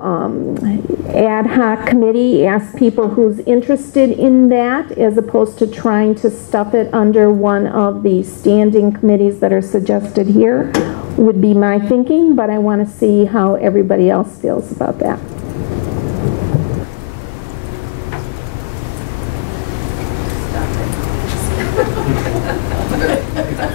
ad hoc committee, ask people who's interested in that as opposed to trying to stuff it under one of the standing committees that are suggested here would be my thinking, but I want to see how everybody else feels about that.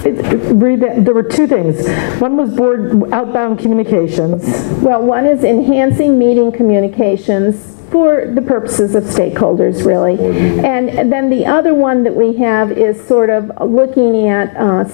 There were two things. One was board outbound communications. Well, one is enhancing meeting communications for the purposes of stakeholders, really. And then the other one that we have is sort of looking at a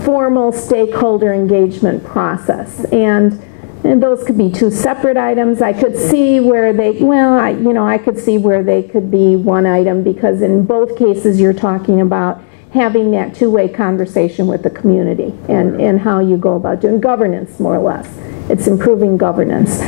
formal stakeholder engagement process. And those could be two separate items. I could see where they, I could see where they could be one item, because in both cases you're talking about having that two-way conversation with the community and how you go about doing governance, more or less. It's improving governance.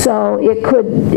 So it could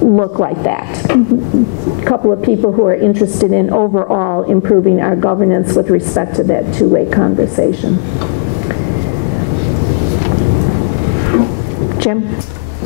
look like that. A couple of people who are interested in overall improving our governance with respect to that two-way conversation. Jim?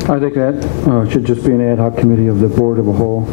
I think that should just be an ad hoc committee of the board of a whole.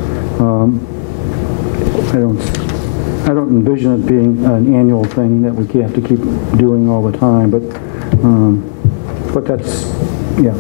I don't envision it being an annual thing that we have to keep doing all the time, but that's, yeah.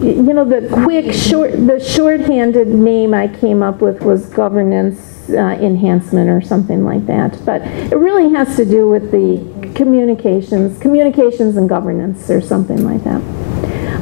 You know, the shorthanded name I came up with was governance enhancement or something like that. But it really has to do with the communications and governance or something like that.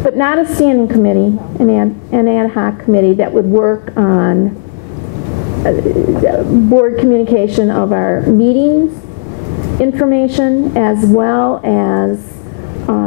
But not a standing committee, an ad hoc committee that would work on board communication of our meetings information, as well as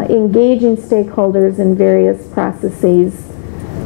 engaging stakeholders in various processes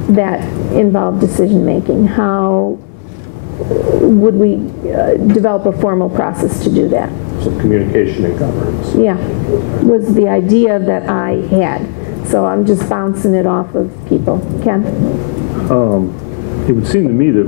that involve decision making. How would we develop a formal process to do that? So communication and governance. Yeah, was the idea that I had. So I'm just bouncing it off of people. Ken? It would seem to me that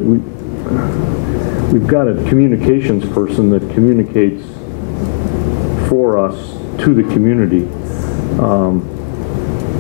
we've got a communications person that communicates for us to the community.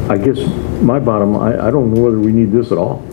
I guess my bottom line, I don't know whether we need this at all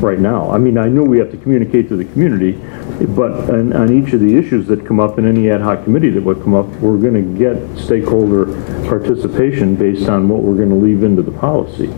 right now. I mean, I know we have to communicate to the community, but on each of the issues that come up in any ad hoc committee that would come up, we're going to get stakeholder participation based on what we're going to leave into the policy.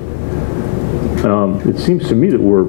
It seems to me that we're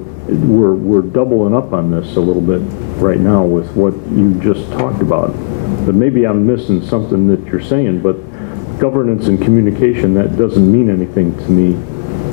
doubling up on this a little bit right now with what you just talked about. But maybe I'm missing something that you're saying, but governance and communication, that doesn't mean anything to me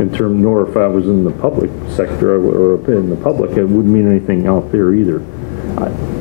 in terms, nor if I was in the public sector or in the public, it wouldn't mean anything out there either.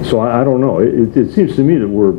So I don't know. It seems to me that we're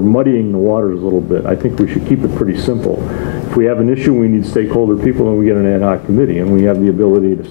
muddying the waters a little bit. I think we should keep it pretty simple. If we have an issue, we need stakeholder people, and we get an ad hoc committee, and we have the ability to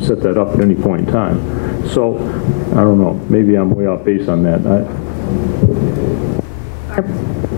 set that up at any point in time. So I don't know. Maybe I'm way off base on that.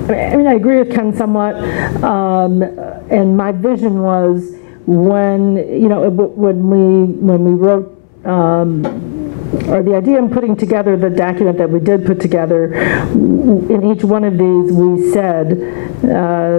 I mean, I agree with Ken somewhat, and my vision was when, you know, when we wrote, or the idea in putting together the document that we did put together, in each one of these we said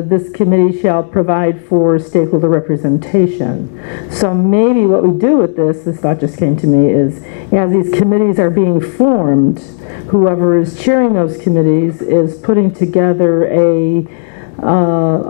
this committee shall provide for stakeholder representation. So maybe what we do with this thought just came to me, is as these committees are being formed, whoever is chairing those committees is putting together a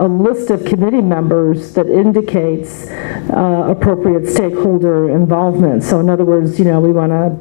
list of committee members that indicates appropriate stakeholder involvement. So in other words, you know, we want to,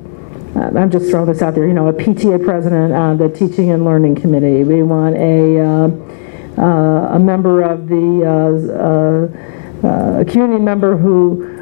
I'm just throwing this out there, you know, a PTA president on the teaching and learning committee. We want a member of the, a community member who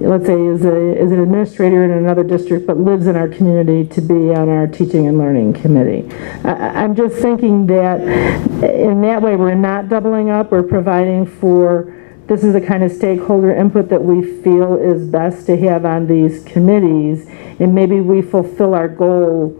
let's say is an administrator in another district but lives in our community to be on our teaching and learning committee. I'm just thinking that in that way we're not doubling up, we're providing for, this is the kind of stakeholder input that we feel is best to have on these committees, and maybe we fulfill our goal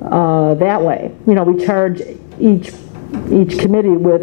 that way. You know, we charge each committee with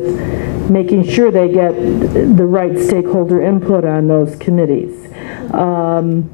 making sure they get the right stakeholder input on those committees. And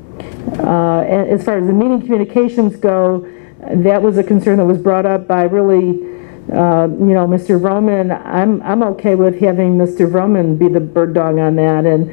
as far as the meeting communications go, that was a concern that was brought up by really, you know, Mr. Roman. I'm okay with having Mr. Roman be the bird dog on that, and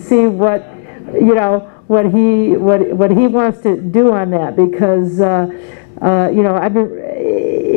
see what, you know, what he wants to do on that, because you know,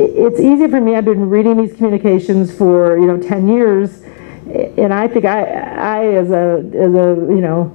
it's easy for me. I've been reading these communications for, you know, 10 years, and I think I as a you know,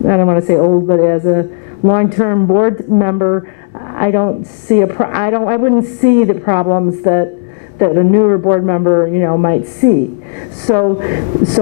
I don't want to say old, but as a long-term board member, I don't see I wouldn't see the problems that a newer board member, you know, might see. So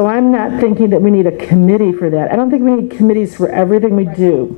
I'm not thinking that we need a committee for that. I don't think we need committees for everything we do.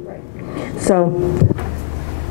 So.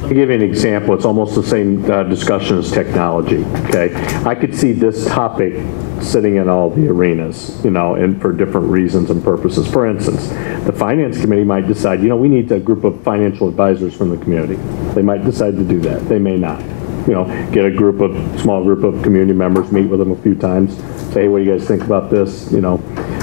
To give you an example, it's almost the same discussion as technology, okay? I could see this topic sitting in all the arenas, you know, and for different reasons and purposes. For instance, the Finance Committee might decide, you know, we need a group of financial advisors from the community. They might decide to do that. They may not. get a small group of community members, meet with them a few times, say, hey, what do you guys think about this?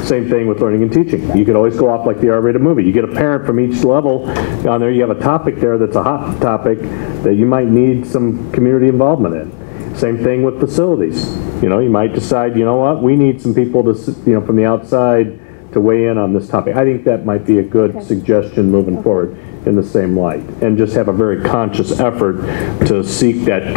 Same thing with learning and teaching. You could always go off like the R-rated movie. You get a parent from each level on there. You have a topic there that's a hot topic that you might need some community involvement in. Same thing with facilities. You might decide, you know what, we need some people to, from the outside to weigh in on this topic. I think that might be a good suggestion moving forward in the same light, and just have a very conscious effort to seek that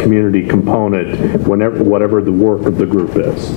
community component whatever the work of the group is.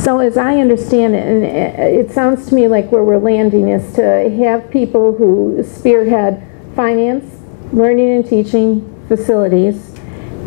So as I understand it, and it sounds to me like where we're landing is to have people who spearhead finance, learning and teaching, facilities,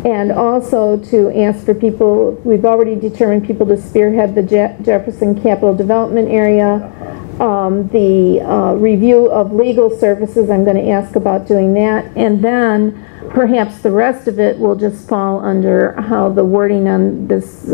and also to ask for people, we've already determined people to spearhead the Jefferson Capital Development Area, the review of legal services, I'm going to ask about doing that, and then perhaps the rest of it will just fall under how the wording on this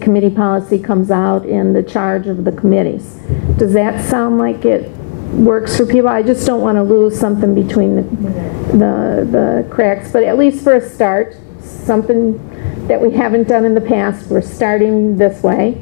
committee policy comes out in the charge of the committees. Does that sound like it works for people? I just don't want to lose something between the cracks, but at least for a start, something that we haven't done in the past, we're starting this way,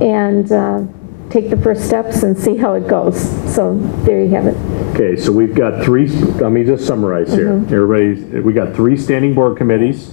and take the first steps and see how it goes. So there you have it. Okay, so we've got three, let me just summarize here. We got 3 standing board committees,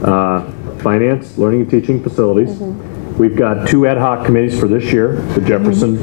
finance, learning and teaching, facilities. We've got 2 ad hoc committees for this year, the Jefferson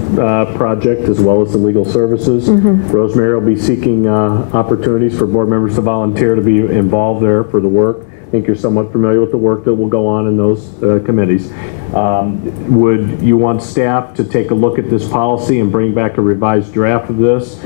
project as well as the legal services. Rosemary will be seeking opportunities for board members to volunteer to be involved there for the work. I think you're somewhat familiar with the work that will go on in those committees. Would you want staff to take a look at this policy and bring back a revised draft of this,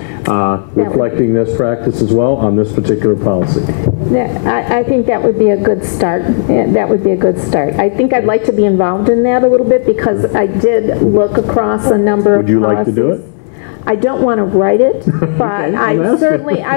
reflecting this practice as well on this particular policy? I think that would be a good start. That would be a good start. I think I'd like to be involved in that a little bit because I did look across a number of policies. Would you like to do it? I don't want to write it, but I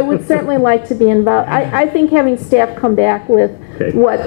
would certainly like to be involved. I think having staff come back with what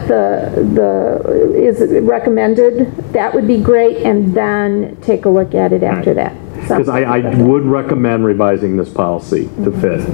is recommended, that would be great, and then take a look at it after that. Because I would recommend revising this policy to fit.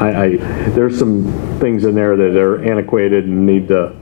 There's some things in there that are antiquated and need to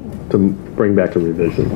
bring back a revision.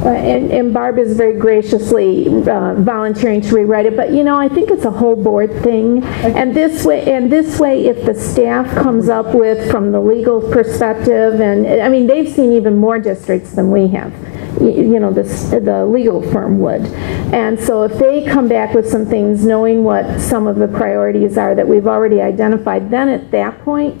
And Barb is very graciously volunteering to rewrite it, but I think it's a whole board thing. And this way, if the staff comes up with from the legal perspective, and I mean they've seen even more districts than we have. The legal firm would. And so if they come back with some things, knowing what some of the priorities are that we've already identified, then at that point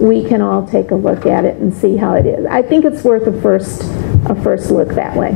we can all take a look at it and see how it is. I think it's worth a first look that way.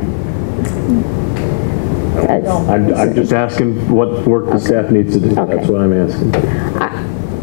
I'm just asking what work the staff needs to do. That's what I'm asking.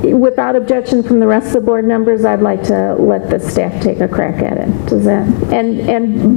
Without objection from the rest of the board members, I'd like to let the staff take a crack at it. Does that?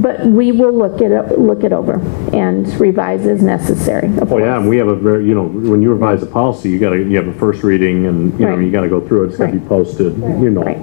But we will look it over and revise as necessary. Oh yeah, and we have a very, when you revise a policy, you have a first reading, and you got to go through it. It's got to be posted. Right.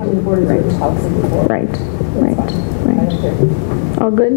All good?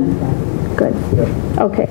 Good. Okay.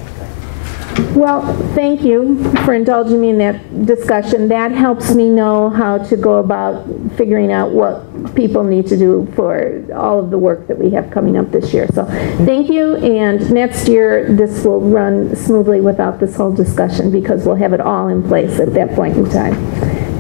Well, thank you for indulging me in that discussion. That helps me know how to go about figuring out what people need to do for all of the work that we have coming up this year. So thank you, and next year this will run smoothly without this whole discussion because we'll have it all in place at that point in time.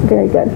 Very good.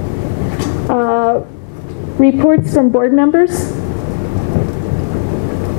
Reports from board members?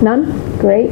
None? Great.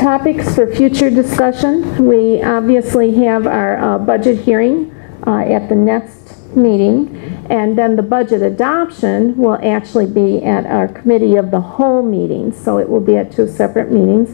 Topics for future discussion. We obviously have our budget hearing at the next meeting, and then the budget adoption will actually be at our committee of the whole meeting, so it will be at 2 separate meetings.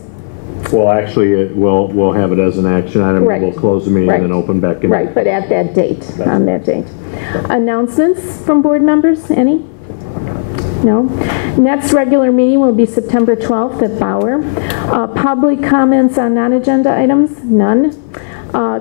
Well, actually, we'll have it as an action item. Right. We'll close the meeting and then open back in. Right, but at that date, on that date. Announcements from board members, any? No. Next regular meeting will be September 12th at Bauer. Public comments on non-agenda items? None.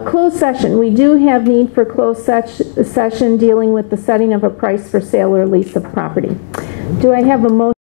Closed session. We do have need for closed session dealing with the setting of a price for sale or lease of property. Do I have a motion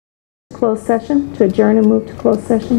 to closed session, to adjourn and move to closed session?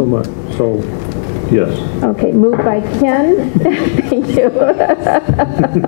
So yes. Okay, moved by Ken. Thank you.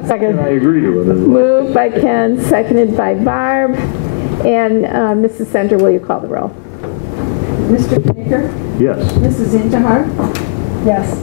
Second. I agree to it. Moved by Ken, seconded by Barb. And Mrs. Center, will you call the roll? Mr. Knicker? Yes. Mrs. Intihar? Yes.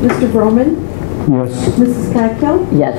Mr. Vroman? Yes. Mrs. Coghill? Yes.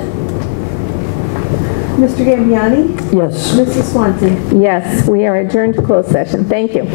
Mr. Gambiani? Yes. Mrs. Swanson? Yes, we are adjourned to closed session. Thank you.